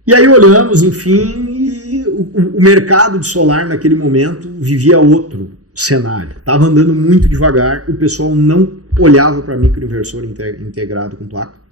E aí olhamos, enfim, e o mercado de solar naquele momento vivia outro cenário. Estava andando muito devagar, o pessoal não olhava para microinversor integrado com placa.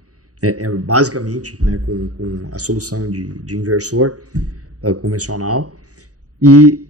Basicamente, né, com a solução de inversor convencional. E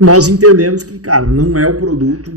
nós entendemos que, cara, não é o produto.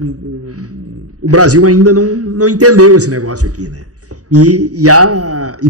O Brasil ainda não entendeu esse negócio aqui, né? E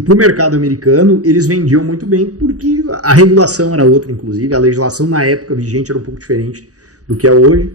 para o mercado americano, eles vendiam muito bem porque a regulação era outra, inclusive. A legislação na época vigente era um pouco diferente do que é hoje.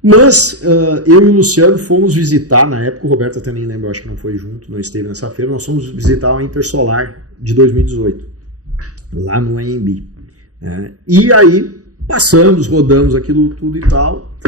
Mas eu e o Luciano fomos visitar, na época, o Roberto até nem lembra, acho que não foi junto, não esteve nessa feira, nós fomos visitar a Intersolar de 2018, lá no AMB. E aí passamos, rodamos aquilo tudo e tal.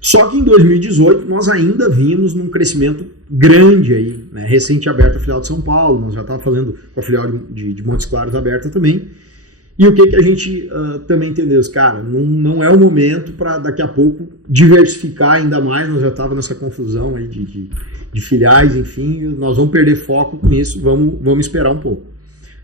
Só que em 2018 nós ainda vimos num crescimento grande aí, né? Recente aberta a filial de São Paulo, nós já estávamos fazendo com a filial de Montes Claros aberta também. E o que a gente também entendeu? Cara, não é o momento para daqui a pouco diversificar ainda mais, nós já estávamos nessa confusão aí de filiais, enfim, nós vamos perder foco com isso, vamos esperar um pouco.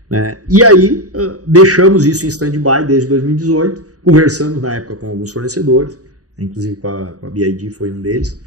Né? E aí deixamos isso em stand-by desde 2018, conversamos na época com alguns fornecedores, inclusive com a BID foi um deles,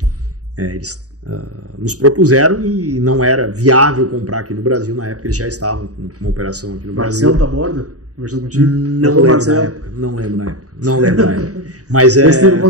eles nos propuseram e não era viável comprar aqui no Brasil, na época eles já estavam com uma operação aqui no Brasil. Marcelo da Borda? Conversando contigo? Não lembro na época. Mas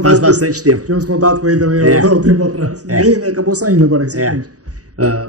faz bastante tempo. Tivemos contato com ele também há um tempo atrás. Ele acabou saindo agora recentemente.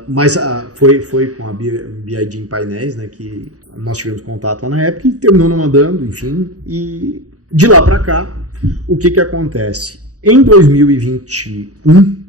Mas foi com a BID em painéis, né, que nós tivemos contato lá na época e terminou não mandando, enfim. E de lá para cá, o que acontece? Em 2021,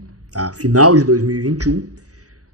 final de 2021,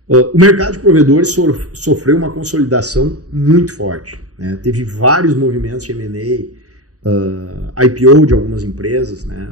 o mercado de provedores sofreu uma consolidação muito forte. Né? Teve vários movimentos de M&A, IPO de algumas empresas, né?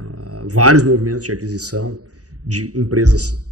Vários movimentos de aquisição de empresas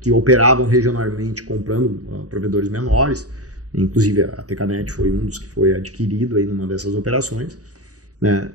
que operavam regionalmente comprando provedores menores. Inclusive a Tecanet foi um dos que foi adquirido aí numa dessas operações. né?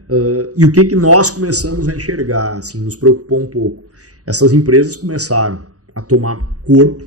E o que nós começamos a enxergar, assim, nos preocupou um pouco. Essas empresas começaram a tomar corpo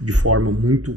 de forma muito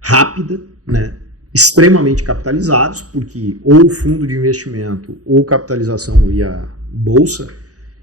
rápida, né? Extremamente capitalizados, porque ou o fundo de investimento ou capitalização e a bolsa,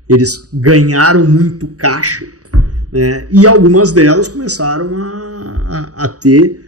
eles ganharam muito caixa, né? E algumas delas começaram a ter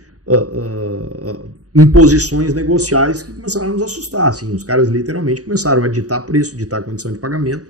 imposições negociais que começaram a nos assustar. Assim, os caras literalmente começaram a ditar preço, ditar condição de pagamento,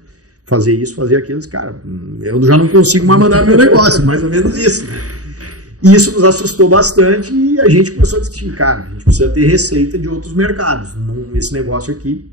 fazer isso, fazer aquilo. Cara, eu já não consigo mais mandar meu negócio, mais ou menos isso, né? E isso nos assustou bastante e a gente começou a discutir, cara, a gente precisa ter receita de outros mercados. Esse negócio aqui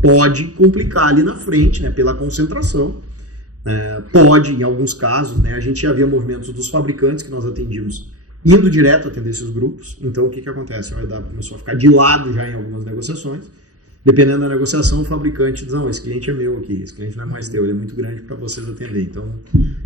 pode complicar ali na frente, né, pela concentração. Pode, em alguns casos, né, a gente já via movimentos dos fabricantes que nós atendíamos indo direto atender esses grupos. Então, o que acontece? A OEW começou a ficar de lado já em algumas negociações. Dependendo da negociação, o fabricante diz, não, esse cliente é meu aqui, esse cliente não é mais teu, ele é muito grande para vocês atender, então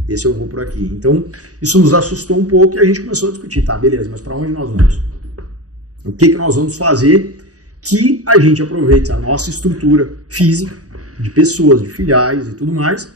esse eu vou por aqui. Então, isso nos assustou um pouco e a gente começou a discutir, tá, beleza, mas para onde nós vamos? O que nós vamos fazer que a gente aproveite a nossa estrutura física, de pessoas, de filiais e tudo mais,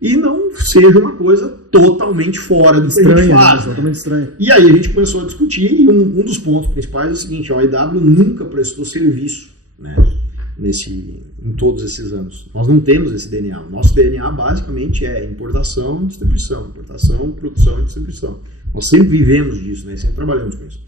e não seja uma coisa totalmente fora do que a gente faz. Totalmente estranho. E aí a gente começou a discutir e um dos pontos principais é o seguinte, a OEW nunca prestou serviço, né? Em todos esses anos. Nós não temos esse DNA. O nosso DNA basicamente é importação e distribuição. Importação, produção e distribuição. Nós sempre vivemos disso, né? Sempre trabalhamos com isso.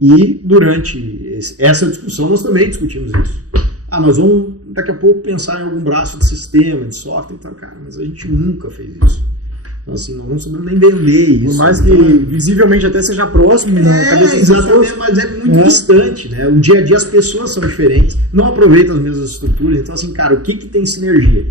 E durante essa discussão nós também discutimos isso. Nós vamos daqui a pouco pensar em algum braço de sistema, de software e tal. Cara, mas a gente nunca fez isso. Então, assim, nós não sabemos nem vender isso. Por mais que visivelmente até seja próximo na cabeça das pessoas, mas é muito distante, né? O dia a dia as pessoas são diferentes, não aproveitam as mesmas estruturas. Então, assim, cara, o que tem sinergia?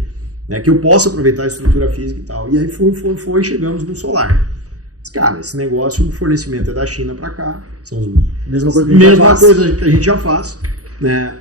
Né? Que eu possa aproveitar a estrutura física e tal. E aí foi chegamos no solar. Mas, cara, esse negócio, o fornecimento é da China para cá. São mesma coisa que a gente já faz. Né?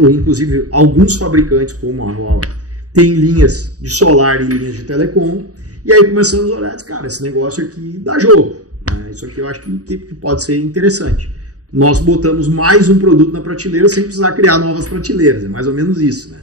Inclusive, alguns fabricantes, como a Huawei, tem linhas de solar e linhas de telecom, e aí começamos a olhar, cara, esse negócio aqui dá jogo, né? Isso aqui eu acho que pode ser interessante. Nós botamos mais um produto na prateleira sem precisar criar novas prateleiras, é mais ou menos isso, né?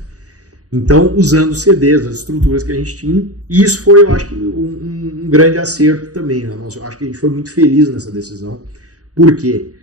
Então, usando os CDs, as estruturas que a gente tinha, e isso foi, eu acho que um grande acerto também, né? Eu acho que a gente foi muito feliz nessa decisão, porque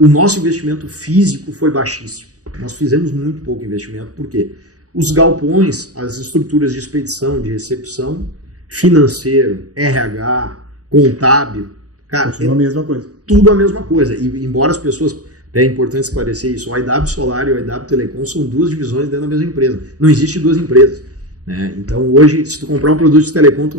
o nosso investimento físico foi baixíssimo. Nós fizemos muito pouco investimento, por quê? Os galpões, as estruturas de expedição, de recepção, financeiro, RH, contábil, cara, tudo a mesma coisa. Tudo a mesma coisa. E embora as pessoas, é importante esclarecer isso, o OEW Solar e o OEW Telecom são duas divisões dentro da mesma empresa. Não existe duas empresas. Né? Então hoje, se tu comprar um produto de telecom, tu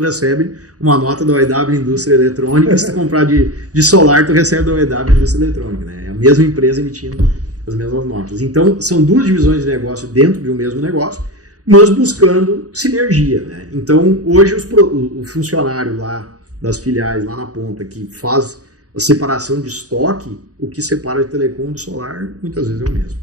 recebe uma nota da OEW Indústria Eletrônica, se tu comprar de solar, tu recebe da OEW Indústria Eletrônica. Né? É a mesma empresa emitindo as mesmas notas. Então, são duas divisões de negócio dentro de um mesmo negócio, mas buscando sinergia. Né? Então, hoje o funcionário lá das filiais, lá na ponta, que faz a separação de estoque, o que separa de telecom de solar, muitas vezes é o mesmo.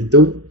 Então,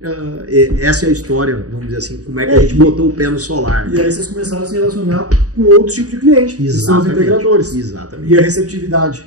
essa é a história, vamos dizer assim, como é que a gente botou o pé no solar. E aí vocês começaram a se relacionar com outros tipos de clientes, que são os integradores. Exatamente. E a receptividade.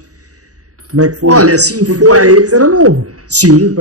Como é que foi? Olha, assim, para eles era novo. Sim,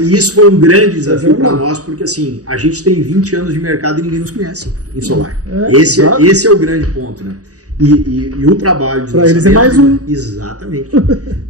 e isso foi um grande desafio para nós, porque assim, a gente tem 20 anos de mercado e ninguém nos conhece em solar. Esse é o grande ponto, né? E o trabalho de para eles é mais um. Exatamente.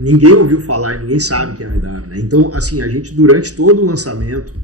Ninguém ouviu falar, ninguém sabe quem é a OEW, né? Então, assim, a gente durante todo o lançamento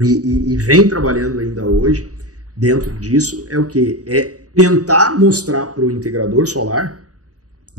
e vem trabalhando ainda hoje dentro disso, é o quê? É tentar mostrar para o integrador solar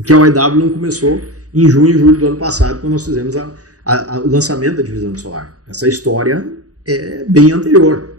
que a OEW não começou em junho e julho do ano passado, quando nós fizemos o lançamento da divisão de solar. Essa história é bem anterior.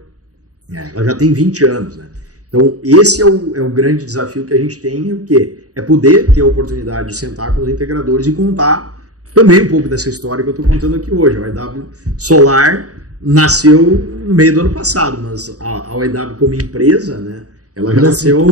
Ela já tem 20 anos, né? Então, esse é o grande desafio que a gente tem, o quê? É poder ter a oportunidade de sentar com os integradores e contar também um pouco dessa história que eu estou contando aqui hoje. A OEW Solar nasceu no meio do ano passado, mas a OEW como empresa, né, ela já nasceu...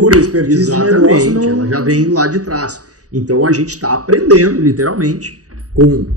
Exatamente, ela já vem lá de trás. Então, a gente está aprendendo, literalmente, com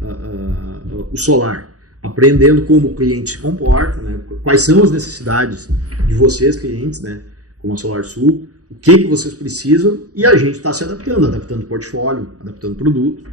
o solar. Aprendendo como o cliente se comporta, né? Quais são as necessidades de vocês, clientes, né? Como a SolarSul, o que vocês precisam, e a gente está se adaptando o portfólio, adaptando o produto.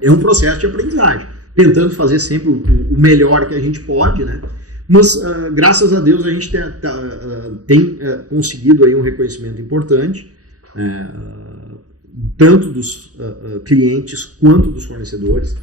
É um processo de aprendizagem, tentando fazer sempre o melhor que a gente pode, né? Mas, graças a Deus, a gente tem conseguido aí um reconhecimento importante, tanto dos clientes quanto dos fornecedores.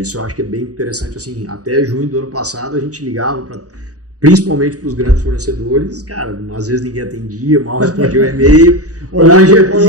Isso eu acho que é bem interessante. Assim, até junho do ano passado, a gente ligava principalmente para os grandes fornecedores, cara, às vezes ninguém atendia, mal respondia o e-mail.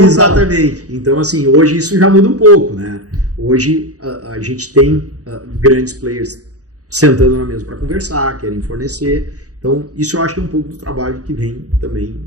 Exatamente. Então, assim, hoje isso já muda um pouco, né? Hoje a gente tem grandes players sentando na mesa para conversar, querem fornecer. Então, isso eu acho que é um pouco do trabalho que vem também,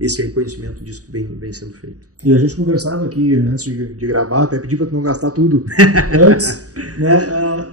esse reconhecimento disso que vem sendo feito. E a gente conversava aqui antes de gravar, até pedi para tu não gastar tudo antes, né?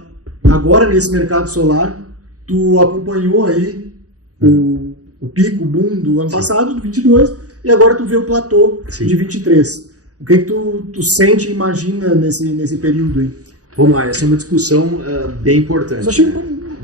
Agora, nesse mercado solar, tu acompanhou aí o pico, o boom do ano passado, do 22, e agora tu vê o platô de 23. O que tu sente e imagina nesse período aí? Vamos lá, essa é uma discussão bem importante.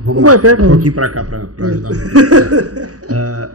Vamos lá, um pouquinho para cá para ajudar.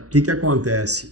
O que acontece?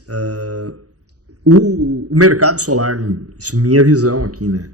O mercado solar, isso é minha visão aqui, né?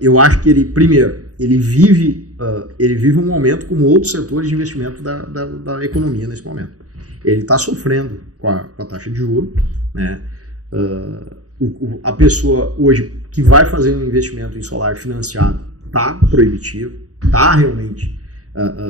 Eu acho que ele vive um momento como outros setores de investimento da economia nesse momento. Ele está sofrendo com a taxa de juros, né? A pessoa hoje que vai fazer um investimento em solar financiado está proibitivo, está realmente,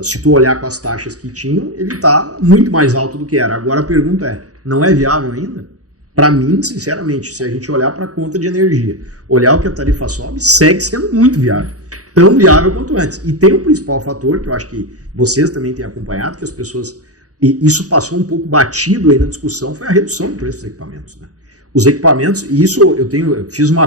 se tu olhar com as taxas que tinham, ele está muito mais alto do que era. Agora a pergunta é, não é viável ainda? Para mim, sinceramente, se a gente olhar para a conta de energia, olhar o que a tarifa sobe, segue sendo muito viável. Tão viável quanto antes. E tem um principal fator, que eu acho que vocês também têm acompanhado, que as pessoas... E isso passou um pouco batido aí na discussão, foi a redução do preço dos equipamentos, né? Os equipamentos, e isso eu fiz uma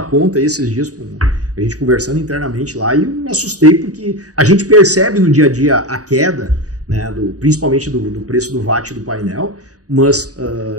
conta esses dias com a gente conversando internamente lá, e eu me assustei porque a gente percebe no dia a dia a queda, né, principalmente do preço do watt do painel, mas,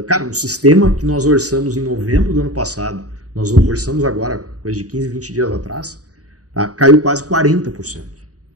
cara, o sistema que nós orçamos em novembro do ano passado, nós orçamos agora, coisa de 15, 20 dias atrás, tá, caiu quase 40%.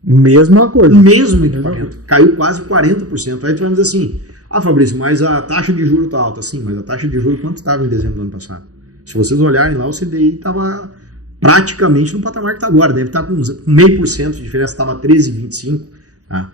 Mesma coisa. O mesmo equipamento, caiu quase 40%. Aí tu vai dizer assim, Fabrício, mas a taxa de juros está alta. Sim, mas a taxa de juros quanto estava em dezembro do ano passado? Se vocês olharem lá, o CDI estava praticamente no patamar que está agora. Deve estar com 0,5% de diferença, estava 13,25%. Tá?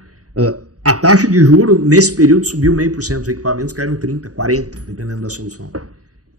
A taxa de juros, nesse período, subiu 0,5%. Os equipamentos caíram 30%, 40%, dependendo da solução.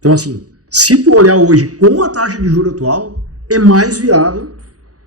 Então, assim, se tu olhar hoje com a taxa de juros atual, é mais viável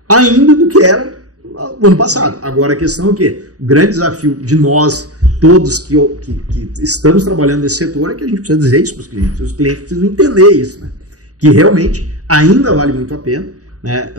ainda do que era no ano passado. Agora, a questão é o quê? O grande desafio de nós, todos que estamos trabalhando nesse setor, é que a gente precisa dizer isso para os clientes. Os clientes precisam entender isso, né? Que realmente ainda vale muito a pena, né?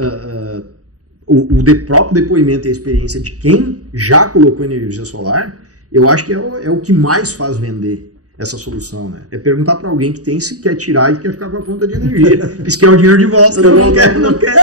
O próprio depoimento e a experiência de quem já colocou energia solar, eu acho que é o que mais faz vender essa solução, né? É perguntar para alguém que tem, se quer tirar e quer ficar com a conta de energia. Se quer o dinheiro de volta, não quer.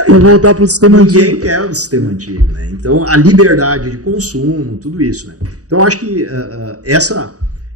Vai voltar para o sistema antigo. Ninguém quer o sistema antigo, né? Então, a liberdade de consumo, tudo isso, né? Então, eu acho que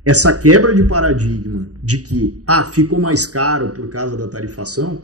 essa quebra de paradigma de que, ficou mais caro por causa da tarifação,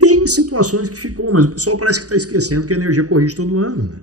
tem situações que ficou, mas o pessoal parece que está esquecendo que a energia corrige todo ano, né?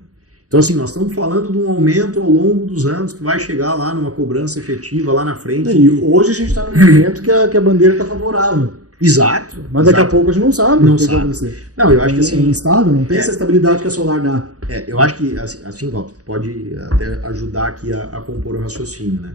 Então, assim, nós estamos falando de um aumento ao longo dos anos que vai chegar lá numa cobrança efetiva lá na frente. E hoje a gente está num momento que a bandeira está favorável. Exato. Mas daqui a pouco a gente não sabe. Não sabe. Não, eu acho que assim... instável, não tem essa estabilidade que a solar dá. Eu acho que, assim, Walter, pode até ajudar aqui a compor o raciocínio, né?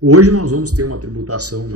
Hoje nós vamos ter uma tributação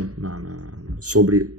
sobre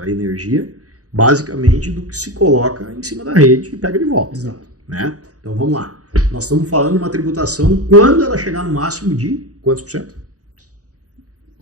a energia, basicamente do que se coloca em cima da rede e pega de volta. Exato. Né? Então vamos lá. Nós estamos falando de uma tributação quando ela chegar no máximo de quantos por cento?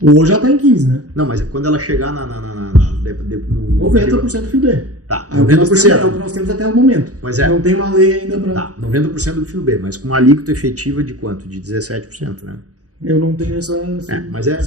Hoje já está em 15%, né? Não, mas quando ela chegar no 90% do FIB. Tá, 90%. É o que nós temos até o momento. Pois é. Não tem uma lei ainda para... Tá, 90% do FIB, mas com uma alíquota efetiva de quanto? De 17%, né? Eu não tenho essa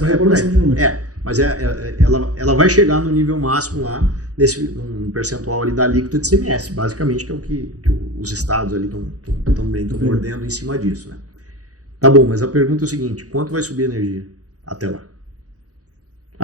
regulação de número. Mas ela vai chegar no nível máximo lá, num percentual ali da alíquota de CMS, basicamente, que é o que os estados ali estão mordendo em cima disso, né? Tá bom, mas a pergunta é o seguinte, quanto vai subir a energia até lá?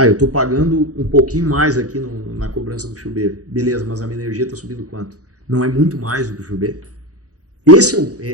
Eu estou pagando um pouquinho mais aqui na cobrança do FIB. Beleza, mas a minha energia está subindo quanto? Não é muito mais do que o FIB?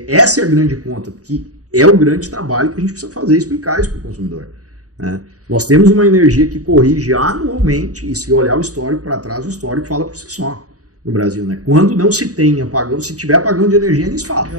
Essa é a grande conta, porque é o grande trabalho que a gente precisa fazer, explicar isso para o consumidor, né? Nós temos uma energia que corrige anualmente, e se olhar o histórico para trás, o histórico fala por si só. no Brasil, né? Quando não se tem apagão, se tiver apagão de energia, eles falam.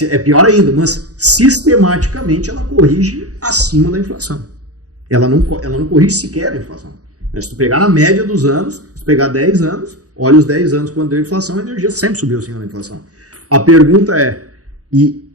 É pior ainda, mas sistematicamente ela corrige acima da inflação. Ela não corrige sequer a inflação. Mas se tu pegar na média dos anos, se tu pegar 10 anos, olha os 10 anos quando deu inflação, a energia sempre subiu acima da inflação. A pergunta é, e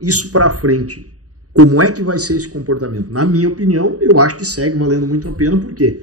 isso para frente, como é que vai ser esse comportamento? Na minha opinião, eu acho que segue valendo muito a pena, porque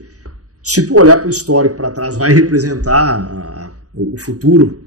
se tu olhar para o histórico para trás, vai representar o futuro,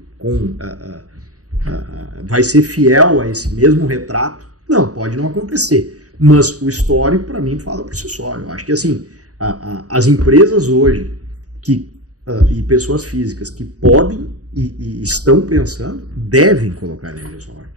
vai ser fiel a esse mesmo retrato? Não, pode não acontecer. Mas o histórico, para mim, fala por si só. Eu acho que assim, as empresas hoje e pessoas físicas que podem e estão pensando, devem colocar energia solar.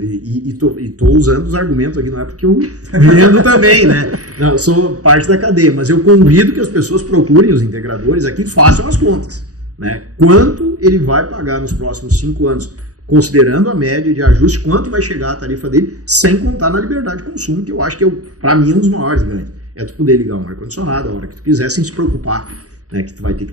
E estou usando os argumentos aqui, não é porque eu vendo também, né? Não, eu sou parte da cadeia, mas eu convido que as pessoas procurem os integradores aqui e façam as contas, né? Quanto ele vai pagar nos próximos 5 anos, considerando a média de ajuste, quanto vai chegar a tarifa dele, sem contar na liberdade de consumo, que eu acho que para mim é um dos maiores ganhos. É tu poder ligar um ar-condicionado a hora que tu quiser, sem se preocupar, né, que tu vai ter que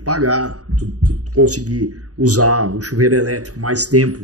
pagar, tu conseguir usar o chuveiro elétrico mais tempo,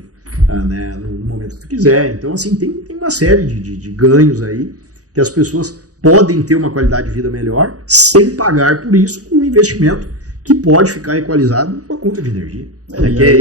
né, no momento que tu quiser. Então, assim, tem uma série de ganhos aí, que as pessoas podem ter uma qualidade de vida melhor, sem pagar por isso, com um investimento que pode ficar equalizado com a conta de energia.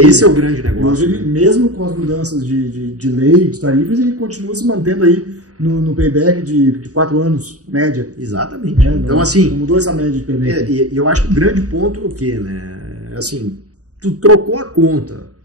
Esse é o grande negócio. Hoje, mesmo com as mudanças de lei, de tarifas, ele continua se mantendo aí no payback de 4 anos, média. Exatamente. Então, assim, não mudou essa média de payback. E eu acho que o grande ponto é o quê, né? Assim, tu trocou a conta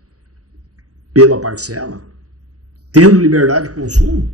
pela parcela, tendo liberdade de consumo,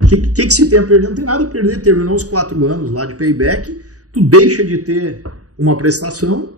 o que se tem a perder? Não tem nada a perder. Terminou os 4 anos lá de payback, tu deixa de ter uma prestação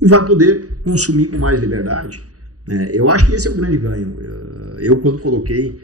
e vai poder consumir com mais liberdade. Eu acho que esse é o grande ganho. Eu quando coloquei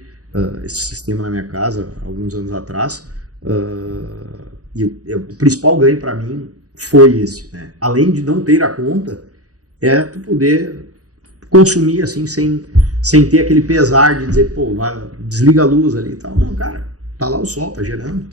esse sistema na minha casa, alguns anos atrás, o principal ganho para mim foi esse. Né? Além de não ter a conta, é tu poder consumir assim, sem ter aquele pesar de dizer, pô, desliga a luz ali e tal. Não, cara, tá lá o sol, tá gerando.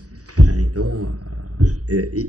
Então,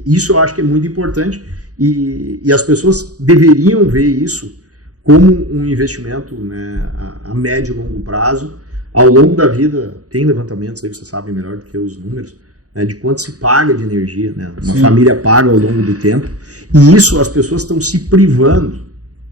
isso eu acho que é muito importante. E as pessoas deveriam ver isso como um investimento, né, a médio e longo prazo. Ao longo da vida, tem levantamentos aí, você sabe melhor do que os números, né, de quanto se paga de energia, né, uma família paga ao longo do tempo. E isso as pessoas estão se privando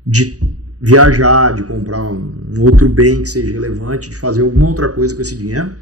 de viajar, de comprar um outro bem que seja relevante, de fazer alguma outra coisa com esse dinheiro,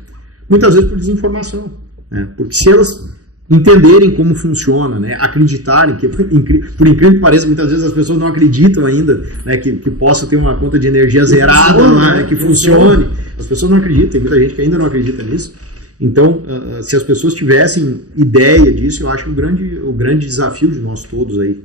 muitas vezes por desinformação. Né, porque se elas entenderem como funciona, né, acreditarem, que por incrível que pareça, muitas vezes as pessoas não acreditam ainda, né, que possa ter uma conta de energia zerada, né, que funcione. As pessoas não acreditam, tem muita gente que ainda não acredita nisso. Então, se as pessoas tivessem ideia disso, eu acho que o grande desafio de nós todos aí,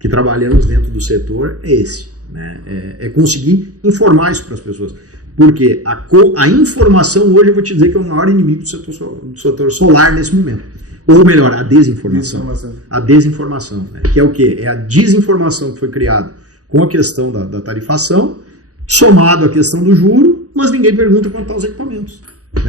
que trabalhamos dentro do setor, é esse, né, é conseguir informar isso para as pessoas. Porque a informação hoje, eu vou te dizer que é o maior inimigo do setor solar nesse momento. Ou melhor, a desinformação. A desinformação, né? Que é o quê? É a desinformação que foi criada com a questão da tarifação, somado à questão do juro, mas ninguém pergunta quanto estão os equipamentos.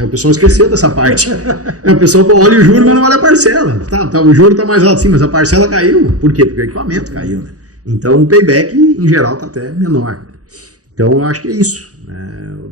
O pessoal esqueceu dessa parte. O pessoal olha o juro, mas não olha a parcela. O juro está mais alto sim, mas a parcela caiu. Por quê? Porque o equipamento caiu. Né? Então o payback, em geral, está até menor. Né? Então eu acho que é isso.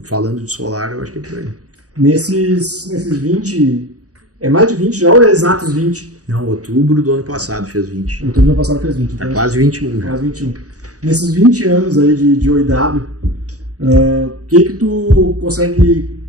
Falando de solar, eu acho que é por aí. Nesses 20... É mais de 20 já ou é exatos 20? Não, outubro do ano passado fez 20. Outubro do ano passado fez 20. Então quase 21 já. Quase 21. Nesses 20 anos aí de OIW, o que tu consegue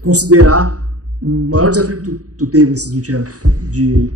considerar o maior desafio que tu teve nesses 20 anos de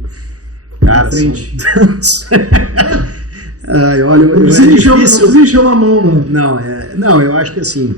frente? Olha, não precisa encher uma mão, mano. Não, eu acho que assim...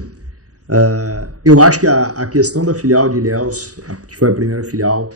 eu acho que a questão da filial de Ilhéus, que foi a primeira filial,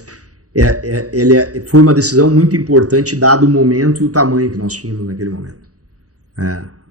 foi uma decisão muito importante dado o momento e o tamanho que nós tínhamos naquele momento.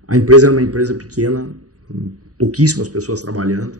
A empresa era uma empresa pequena, com pouquíssimas pessoas trabalhando,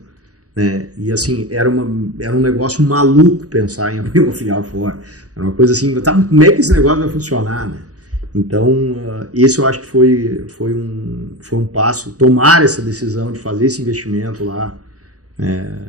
né, e assim, era um negócio maluco pensar em abrir uma filial fora. Era uma coisa assim, como é que esse negócio vai funcionar, né? Então, esse eu acho que foi um passo, tomar essa decisão de fazer esse investimento lá.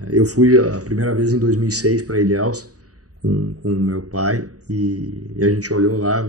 Eu fui a primeira vez em 2006 para Ilhéus com meu pai e a gente olhou lá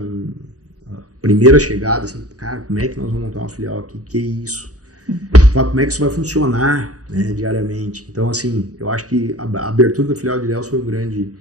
primeira chegada, assim, cara, como é que nós vamos montar uma filial aqui? Que isso? Como é que isso vai funcionar, né, diariamente? Então, assim, eu acho que a abertura da filial de Ilhéus foi um grande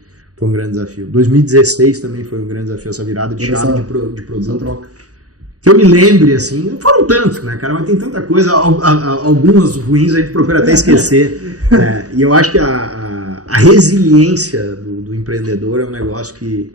desafio. 2016 também foi um grande desafio, essa virada de chave de produção. Troca. Que eu me lembre, assim, não foram tantos, né, cara, mas tem tanta coisa, algumas ruins a gente procura até esquecer. E eu acho que a resiliência do empreendedor é um negócio que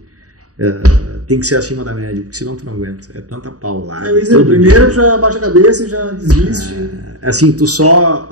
tem que ser acima da média, porque senão tu não aguenta. É tanta paulada. Primeiro já abaixa a cabeça e já desiste. Assim, tu só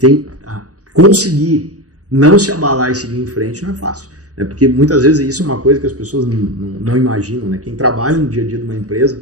tem conseguir não se abalar e seguir em frente não é fácil. Né? Porque muitas vezes isso é uma coisa que as pessoas não imaginam. Né? Quem trabalha no dia a dia de uma empresa,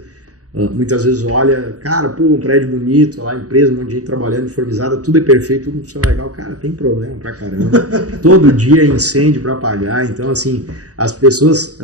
muitas vezes olha, cara, pô, um prédio bonito, lá, empresa, um monte de gente trabalhando, uniformizada, tudo é perfeito, tudo funciona legal. Cara, tem problema pra caramba. Todo dia é incêndio pra apagar. Então, assim, as pessoas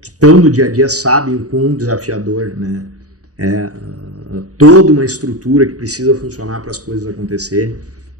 que estão no dia a dia sabem o quão desafiador, né? Toda uma estrutura que precisa funcionar para as coisas acontecerem.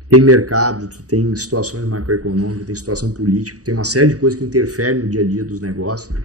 Tem mercado, tem situações macroeconômicas, tem situação política, tem uma série de coisas que interferem no dia a dia dos negócios. Né?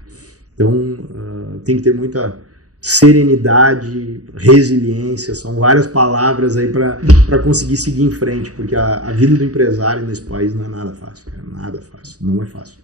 Então, tem que ter muita serenidade, resiliência, são várias palavras aí para conseguir seguir em frente, porque a vida do empresário nesse país não é nada fácil, cara, nada fácil, não é fácil.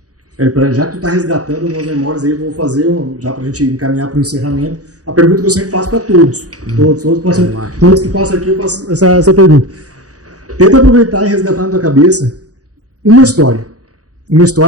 Já que tu está resgatando umas memórias aí, eu vou fazer, já para a gente encaminhar para o encerramento, a pergunta que eu sempre faço para todos. Todos que passam aqui, eu faço essa pergunta. Tenta aproveitar e resgatar na tua cabeça uma história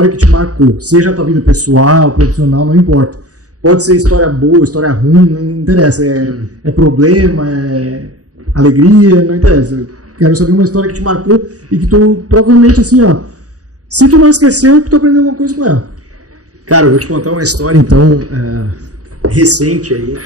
que te marcou, seja a tua vida pessoal, profissional, não importa. Pode ser história boa, história ruim, não interessa, é problema, é alegria, não interessa. Eu quero saber uma história que te marcou e que tu provavelmente assim, se tu não esqueceu, tu aprendeu alguma coisa com ela. Cara, eu vou te contar uma história então recente aí,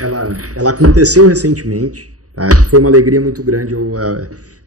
ela aconteceu recentemente, tá? Foi uma alegria muito grande.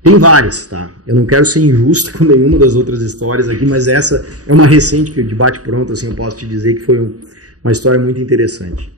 Tem várias, tá? Eu não quero ser injusto com nenhuma das outras histórias aqui, mas essa é uma recente que de bate pronto, assim, eu posso te dizer que foi uma história muito interessante.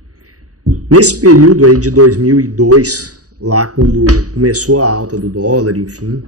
Nesse período aí de 2002, lá quando começou a alta do dólar, enfim,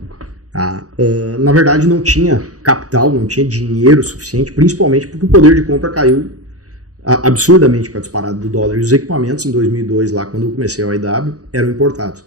tá? Na verdade não tinha capital, não tinha dinheiro suficiente, principalmente porque o poder de compra caiu absurdamente com a disparada do dólar. E os equipamentos em 2002, lá quando eu comecei a OIW, eram importados.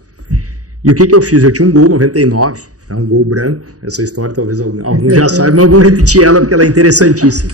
E o que eu fiz? Eu tinha um Gol 99, tá? Um Gol branco. Essa história talvez alguns já saibam, mas eu vou repetir ela porque ela é interessantíssima.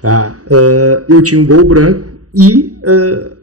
Tá? Eu tinha um Gol branco e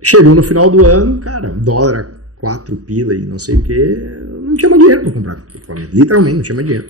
chegou no final do ano, cara, dólar a 4 pila e não sei o que, não tinha mais dinheiro para comprar equipamento. Literalmente não tinha mais dinheiro.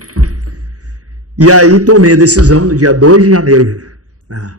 E aí tomei a decisão no dia 2 de janeiro.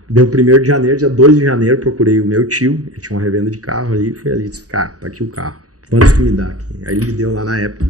Deu 1º de janeiro, dia 2 de janeiro, procurei o meu tio, ele tinha uma revenda de carro ali, fui ali e disse, cara, tá aqui o carro. Quantos tu me dá aqui? Aí ele me deu lá na época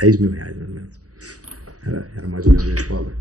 10 mil reais, mais ou menos. Era mais ou menos esse valor.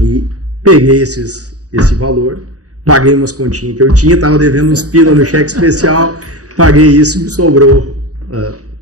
E peguei esse valor, paguei umas continhas que eu tinha, tava devendo uns pila no cheque especial, paguei isso e me sobrou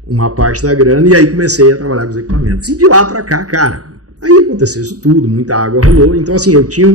uma parte da grana e aí comecei a trabalhar com os equipamentos. E de lá pra cá, cara, aí aconteceu isso tudo, muita água rolou. Então assim, eu tinha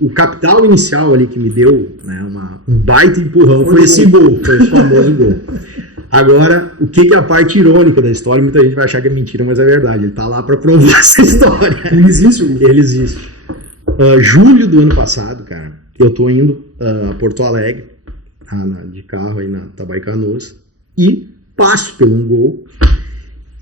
o capital inicial ali que me deu, né, um baita empurrão foi esse Gol, foi esse famoso Gol. Agora, o que é a parte irônica da história? Muita gente vai achar que é mentira, mas é verdade. Ele tá lá para provar essa história. Ele existe? Ele existe. Julho do ano passado, cara, eu tô indo a Porto Alegre, de carro aí na Tabaicanoas, e passo pelo um Gol.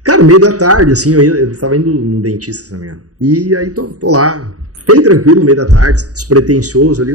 Cara, meio da tarde, assim, eu estava indo no dentista, se não me engano. E aí tô lá, bem tranquilo, no meio da tarde, despretensioso ali,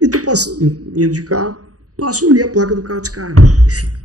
e tô indo de carro, olhei a placa do carro e disse, cara,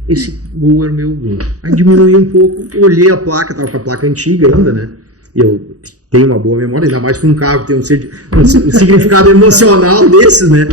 esse Gol era meu Gol. Aí diminui um pouco, olhei a placa, tava com a placa antiga ainda, né? E eu tenho uma boa memória, ainda mais com um carro que tem um significado emocional desses, né?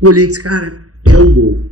Olhei e disse, cara, é o Gol.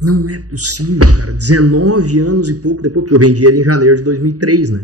Não é possível, cara. 19 anos e pouco depois, porque eu vendi ele em janeiro de 2003, né?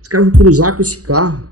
Os caras vão cruzar com esse carro.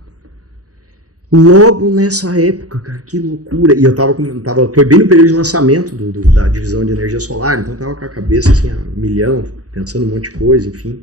Logo nessa época, cara, que loucura. E foi bem no período de lançamento da divisão de energia solar, então eu tava com a cabeça assim, a milhão, pensando um monte de coisa, enfim.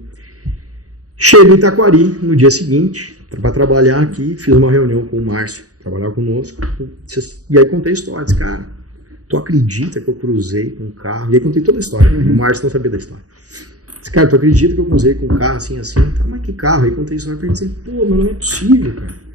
Chego em Itaquari no dia seguinte, para trabalhar aqui, fiz uma reunião com o Márcio, trabalhar conosco, e aí contei a história, disse, cara, tu acredita que eu cruzei com um carro? E aí contei toda a história, o Márcio não sabia da história. Disse, cara, tu acredita que eu cruzei com um carro assim, assim? Tá, mas que carro? Aí contei a história pra ele, disse, pô, mas não é possível, cara.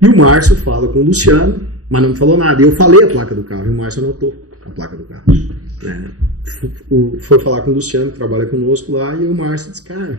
E o Márcio fala com o Luciano, mas não me falou nada. E eu falei a placa do carro, e o Márcio anotou. a placa do carro. Foi falar com o Luciano, que trabalha conosco lá, e o Márcio disse, cara,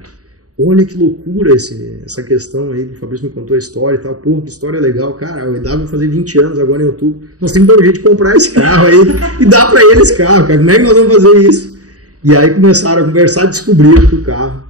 olha que loucura essa questão aí, o Fabrício me contou a história e tal, pô, que história legal, cara, o EW vai fazer 20 anos agora em outubro, nós temos que dar um jeito de comprar esse carro aí e dar pra ele esse carro, cara, como é que nós vamos fazer isso? E aí começaram a conversar e descobriram que o carro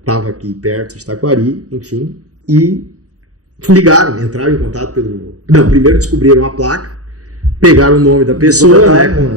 estava aqui perto de Taquari, enfim, e ligaram, entraram em contato primeiro descobriram a placa, pegaram o nome da pessoa,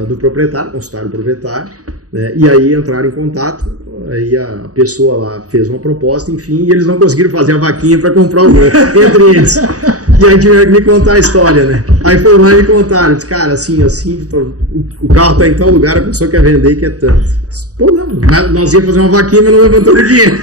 do proprietário, consultaram o proprietário, né, e aí entraram em contato, aí a pessoa lá fez uma proposta, enfim, e eles não conseguiram fazer a vaquinha para comprar o gol, entre eles. E aí tiveram que me contar a história, né? Aí foram lá e me contaram, disse, cara, assim, o carro tá em tal lugar, a pessoa quer vender e quer tanto. Pô, não, nós íamos fazer uma vaquinha, mas não levantamos o dinheiro.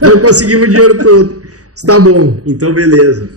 Não conseguimos o dinheiro todo. Tá bom, então beleza.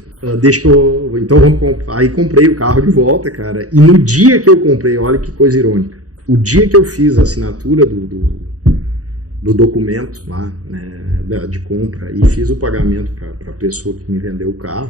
Então vamos comprar. Aí comprei o carro de volta, cara. E no dia que eu comprei, olha que coisa irônica. O dia que eu fiz a assinatura do documento lá, né, de compra e fiz o pagamento para a pessoa que me vendeu o carro,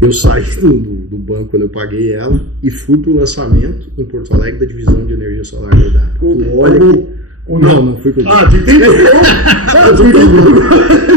eu saí do banco quando eu paguei ela e fui pro lançamento em Porto Alegre da divisão de energia solar da EW. Olha que... Não fui com o Google.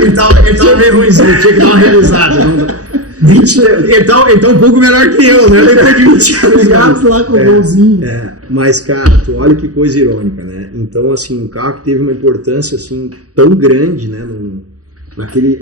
Ele tava meio ruimzinho, tinha que dar uma revisada. Então um pouco melhor que eu, né? Depois de 20 anos lá com o golzinho. Mas, cara, tu olha que coisa irônica, né? Então, assim, um carro que teve uma importância assim, tão grande, né?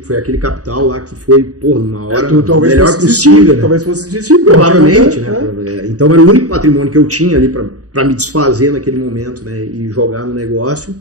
Foi aquele capital lá que foi, pô, numa hora melhor possível. Né? Talvez fosse destino. Provavelmente, né? Então era o único patrimônio que eu tinha ali para me desfazer naquele momento, né? E jogar no negócio.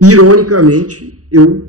Ironicamente, eu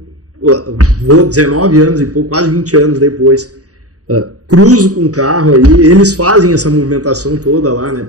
vou 19 anos e pouco, quase 20 anos depois, cruzo com o carro aí, eles fazem essa movimentação toda lá, né?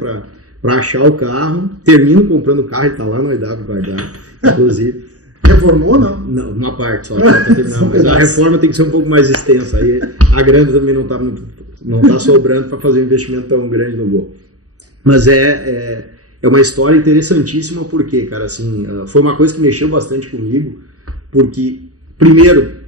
Para achar o carro, termino comprando o carro, ele tá lá no EW guardado, inclusive. Reformou ou não? Não, uma parte só, para terminar, mas a reforma tem que ser um pouco mais extensa, aí a grana também não tá sobrando para fazer um investimento tão grande no Gol. Mas é uma história interessantíssima porque, cara, assim, foi uma coisa que mexeu bastante comigo, porque, primeiro,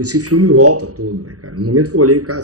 esse filme volta todo, né, cara? No momento que eu olhei, cara,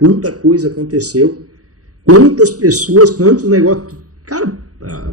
quanta coisa aconteceu, quantas pessoas, quantos negócios, cara,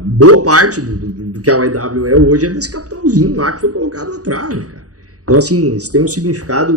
boa parte do que a EW é hoje é desse capitalzinho lá que foi colocado atrás, né, cara? Então, assim, isso tem um significado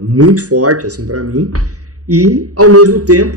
muito forte, assim, pra mim. E, ao mesmo tempo,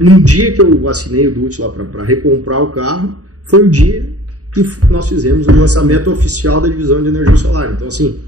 no dia que eu assinei o DUT lá para recomprar o carro, foi o dia que nós fizemos o lançamento oficial da divisão de energia solar. Então, assim,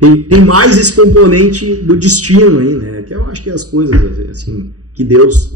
tem mais esse componente do destino aí, né? Que eu acho que é as coisas, assim, que Deus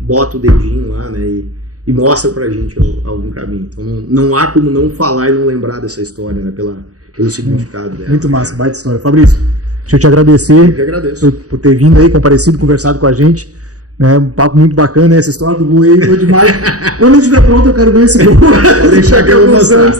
bota o dedinho lá, né? E mostra pra gente algum caminho. Então não há como não falar e não lembrar dessa história, né? Pelo significado dela. Muito massa, baita história. Fabrício, deixa eu te agradecer. Eu que agradeço. Por ter vindo aí, comparecido, conversado com a gente. Um papo muito bacana, né? Essa história do gol aí foi demais. Quando eu estiver pronto, eu quero ver esse gol. Vou deixar que eu vou mostrar.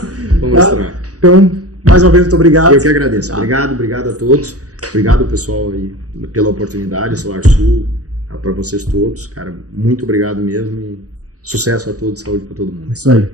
Vou mostrar. Então, mais uma vez, muito obrigado. Eu que agradeço. Obrigado a todos. Obrigado, pessoal, aí, pela oportunidade, SolarSul, para vocês todos. Cara, muito obrigado mesmo e sucesso a todos, saúde para todo mundo. Isso aí.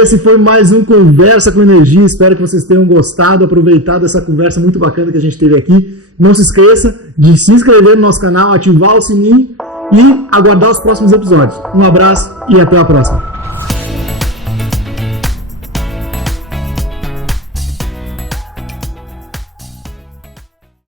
Esse foi mais um Conversa com Energia. Espero que vocês tenham gostado, aproveitado essa conversa muito bacana que a gente teve aqui. Não se esqueça de se inscrever no nosso canal, ativar o sininho e aguardar os próximos episódios. Um abraço e até a próxima.